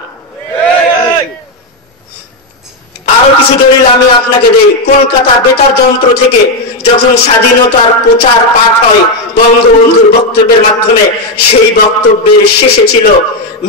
আরো কিছু দলিল আমি আপনাকে দেই। কলকাতা বেতার যন্ত্র থেকে যখন স্বাধীনতার প্রচার পাঠ হয় বঙ্গবন্ধুর বক্তব্যের মাধ্যমে, সেই বক্তব্যের শেষে ছিল,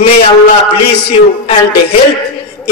may Allah bless you and help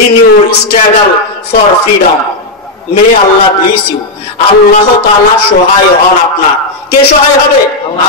in your struggle for freedom. May Allah bless you. আল্লাহ তাআলা সহায় হন আপনার কে সহায় হবে?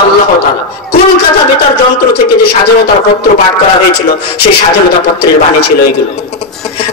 আল্লাহ তাআলা। কলকাতা বেতার যন্ত্র থেকে যে স্বাধীনতার পত্র পাঠ করা হয়েছিল, সেই স্বাধীনতা পত্রের বাণী ছিল এগুলো।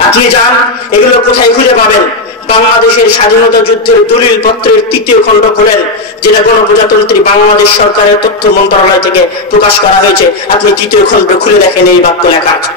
আপনি যান, এগুলো কোথায় খুঁজে পাবেন? বাংলাদেশের স্বাধীনতা যুদ্ধের দলিল পত্রের 3য় খণ্ড খোলেন, যেটা গণপ্রজাতন্ত্রী বাংলাদেশ সরকারের তথ্য মন্ত্রণালয় থেকে প্রকাশ করা হয়েছে। আপনি 3য় খণ্ড খুলে দেখেন, এই বাক্য লেখা আছে।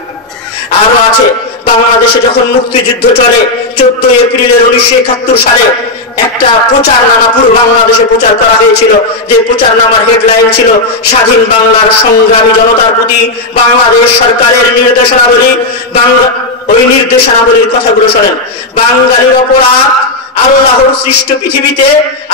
আরো আছে, বাংলাদেশে যখন মুক্তিযুদ্ধ চলে 14 এপ্রিলের 1971 সালে একটা প্রচারনামা পুরো বাংলাদেশে প্রচার করা হয়েছিল, যে প্রচারনামার হেডলাইন ছিল স্বাধীন বাংলার সংগ্রামী জনতার প্রতি বাংলাদেশ সরকারের নির্দেশনাবলী। ওই নির্দেশনাবলীর কথাগুলো শোনেন। বাঙালির অপরাধ, আল্লাহর সৃষ্ট পৃথিবীতে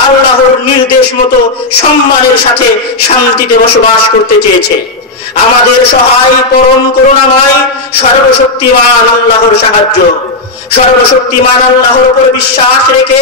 আল্লাহর নির্দেশ মতো সম্মানের সাথে শান্তিতে বসবাস করতে চেয়েছে। আমাদের সহায় পরম করুণাময় সর্বশক্তিমান আল্লাহর সাহায্য। সর্বশক্তিমান আল্লাহর উপর বিশ্বাস রেখে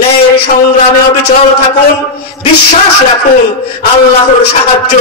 ন্যায়ের সংগ্রামে অবিচল থাকুন। বিশ্বাস রাখুন, আল্লাহর সাহায্য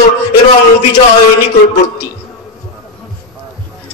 এবং বিজয় নিকটবর্তী।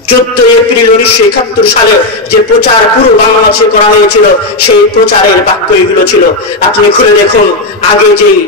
14 এপ্রিল 1971 সালে যে প্রচার পুরো বাংলাদেশে করা হয়েছিল, সেই প্রচারের বাক্য এগুলো ছিল। আপনি খুলে দেখুন, আগে যেই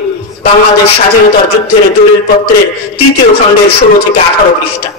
বাংলাদেশ স্বাধীনতার যুদ্ধের দলিল পত্রের 3য় খণ্ডের 16 থেকে 18 পৃষ্ঠা,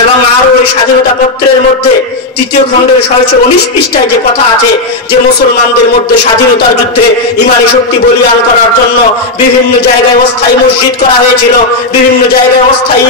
এবং আরো ওই স্বাধীনতা পত্রের মধ্যে 3য় খণ্ডের 619 পৃষ্ঠায় যে কথা আছে যে মুসলমানদের মধ্যে স্বাধীনতার যুদ্ধে ইমানি শক্তি বলিয়ান করার জন্য বিভিন্ন জায়গায় অস্থায়ী মসজিদ করা হয়েছিল, বিভিন্ন জায়গায় অস্থায়ী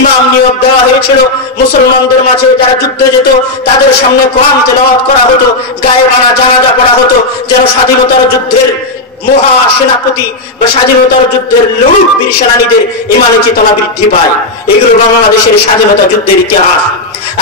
ইমাম নিয়োগ দেওয়া হয়েছিল। মুসলমানদের মাঝে যারা যুদ্ধে যেত তাদের সামনে কোরআন তেলাওয়াত করা হতো, গায়েবানা জানাজা পড়া হতো, যেন স্বাধীনতার যুদ্ধের মহা সেনাপতি বা স্বাধীনতার যুদ্ধের লৌহিক বীর সেনানীদের ইমানি চেতনা বৃদ্ধি পায়। এগুলো বাংলাদেশের স্বাধীনতা যুদ্ধের ইতিহাস।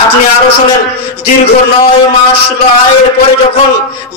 আপনি আরো শোনেন, দীর্ঘ 9 মাস লড়াইয়ের পরে যখন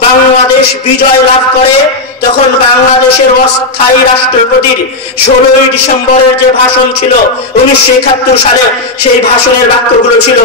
বাংলাদেশ বিজয় লাভ করে, তখন বাংলাদেশের অস্থায়ী রাষ্ট্রপতির 16 ডিসেম্বরের যে ভাষণ ছিল 1971 সালে, সেই ভাষণের বাক্যগুলো ছিল,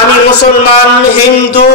আমি মুসলমান, হিন্দু,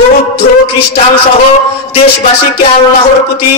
বৌদ্ধ, খ্রিস্টান সহ দেশবাসীকে আল্লাহর প্রতি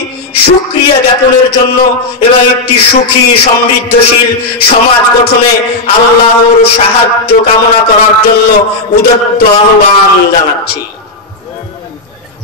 শুকরিয়া জ্ঞাপনের জন্য এবং একটি সুখী সমৃদ্ধশীল সমাজ গঠনে আল্লাহর সাহায্য কামনা করার জন্য উদাত্ত আহ্বান জানাচ্ছি।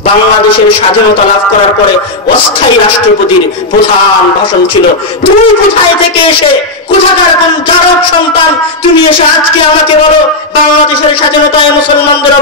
বাংলাদেশের স্বাধীনতা লাভ করার পরে অস্থায়ী রাষ্ট্রপতির প্রধান ভাষণ ছিল, তুমি কোথায় থেকে এসে, কোথাকার কোন জারদ সন্তান, তুমি এসে আজকে আমাকে বলো বাংলাদেশের স্বাধীনতায় মুসলমানদের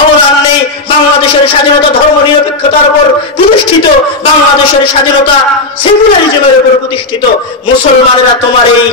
অবদান নেই, বাংলাদেশের স্বাধীনতা ধর্ম নিরপেক্ষতার উপর প্রতিষ্ঠিত, বাংলাদেশের স্বাধীনতা সেকুলারিজমের উপর প্রতিষ্ঠিত। মুসলমানেরা তোমার এই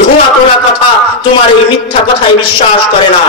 ধোঁয়া তোলা কথা, তোমার এই মিথ্যা কথায় বিশ্বাস করে না।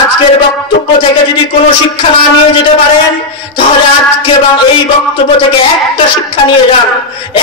আজকের বক্তব্য থেকে যদি কোনো শিক্ষা না নিয়ে যেতে পারেন, তাহলে আজকে এই বক্তব্য থেকে একটা শিক্ষা নিয়ে যান,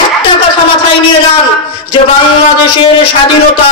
একটা কথা মাথায় নিয়ে যান, যে বাংলাদেশের স্বাধীনতা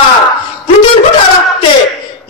প্রতিটা রক্তে,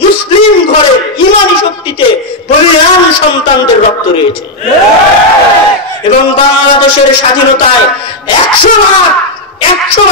মুসলিম ঘরের ইমানি শক্তিতে বলিয়ান সন্তানদের রক্ত রয়েছে, এবং বাংলাদেশের স্বাধীনতায় 100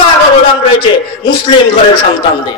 ভাগ অবদান রয়েছে মুসলিম ঘরের সন্তানদের।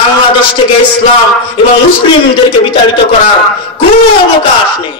বাংলাদেশ থেকে ইসলাম এবং মুসলিমদেরকে বিতাড়িত করার কোনো অবকাশ নেই।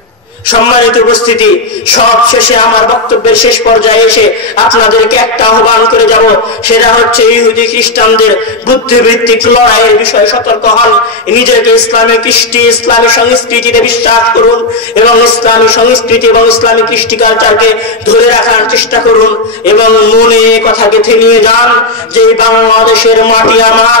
সম্মানিত উপস্থিতি, সব শেষে আমার বক্তব্যের শেষ পর্যায়ে এসে আপনাদেরকে একটা আহ্বান করে যাব, সেটা হচ্ছে ইহুদি খ্রিস্টানদের বুদ্ধিবৃত্তিক লড়াইয়ের বিষয়ে সতর্ক হন। নিজেকে ইসলামী কৃষ্টি, ইসলামী সংস্কৃতিতে বিশ্বাস করুন এবং ইসলামী সংস্কৃতি এবং ইসলামী কৃষ্টি কালচারকে ধরে রাখার চেষ্টা করুন, এবং মনে কথা গেঁথে নিয়ে যান যে এই বাংলাদেশের মাটি আমার,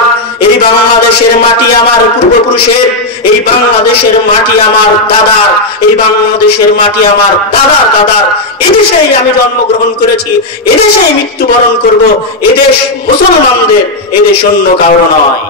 এই বাংলাদেশের মাটি আমার পূর্বপুরুষের, এই বাংলাদেশের মাটি আমার দাদার, এই বাংলাদেশের মাটি আমার দাদার দাদার। এদেশেই আমি জন্মগ্রহণ করেছি, এদেশেই মৃত্যুবরণ করব। এদেশ মুসলমানদের, এদেশ অন্য কারো নয়।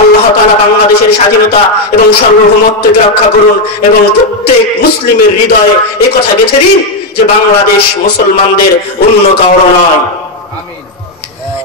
আল্লাহ তাআলা বাংলাদেশের স্বাধীনতা এবং সার্বভৌমত্বকে রক্ষা করুন, এবং প্রত্যেক মুসলিমের হৃদয়ে এই কথা গেঁথে দিন যে বাংলাদেশ মুসলমানদের, অন্য কারো নয়।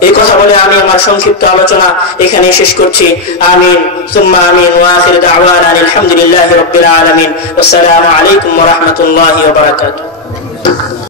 এই কথা বলে আমি আমার সংক্ষিপ্ত আলোচনা এখানে শেষ করছি। আমিন সুম্মা আমিন ওয়া আখির দাওয়ানা আলহামদুলিল্লাহি রাব্বিল আলামিন। আসসালামু আলাইকুম ওয়া রাহমাতুল্লাহি ওয়া বারাকাতুহু।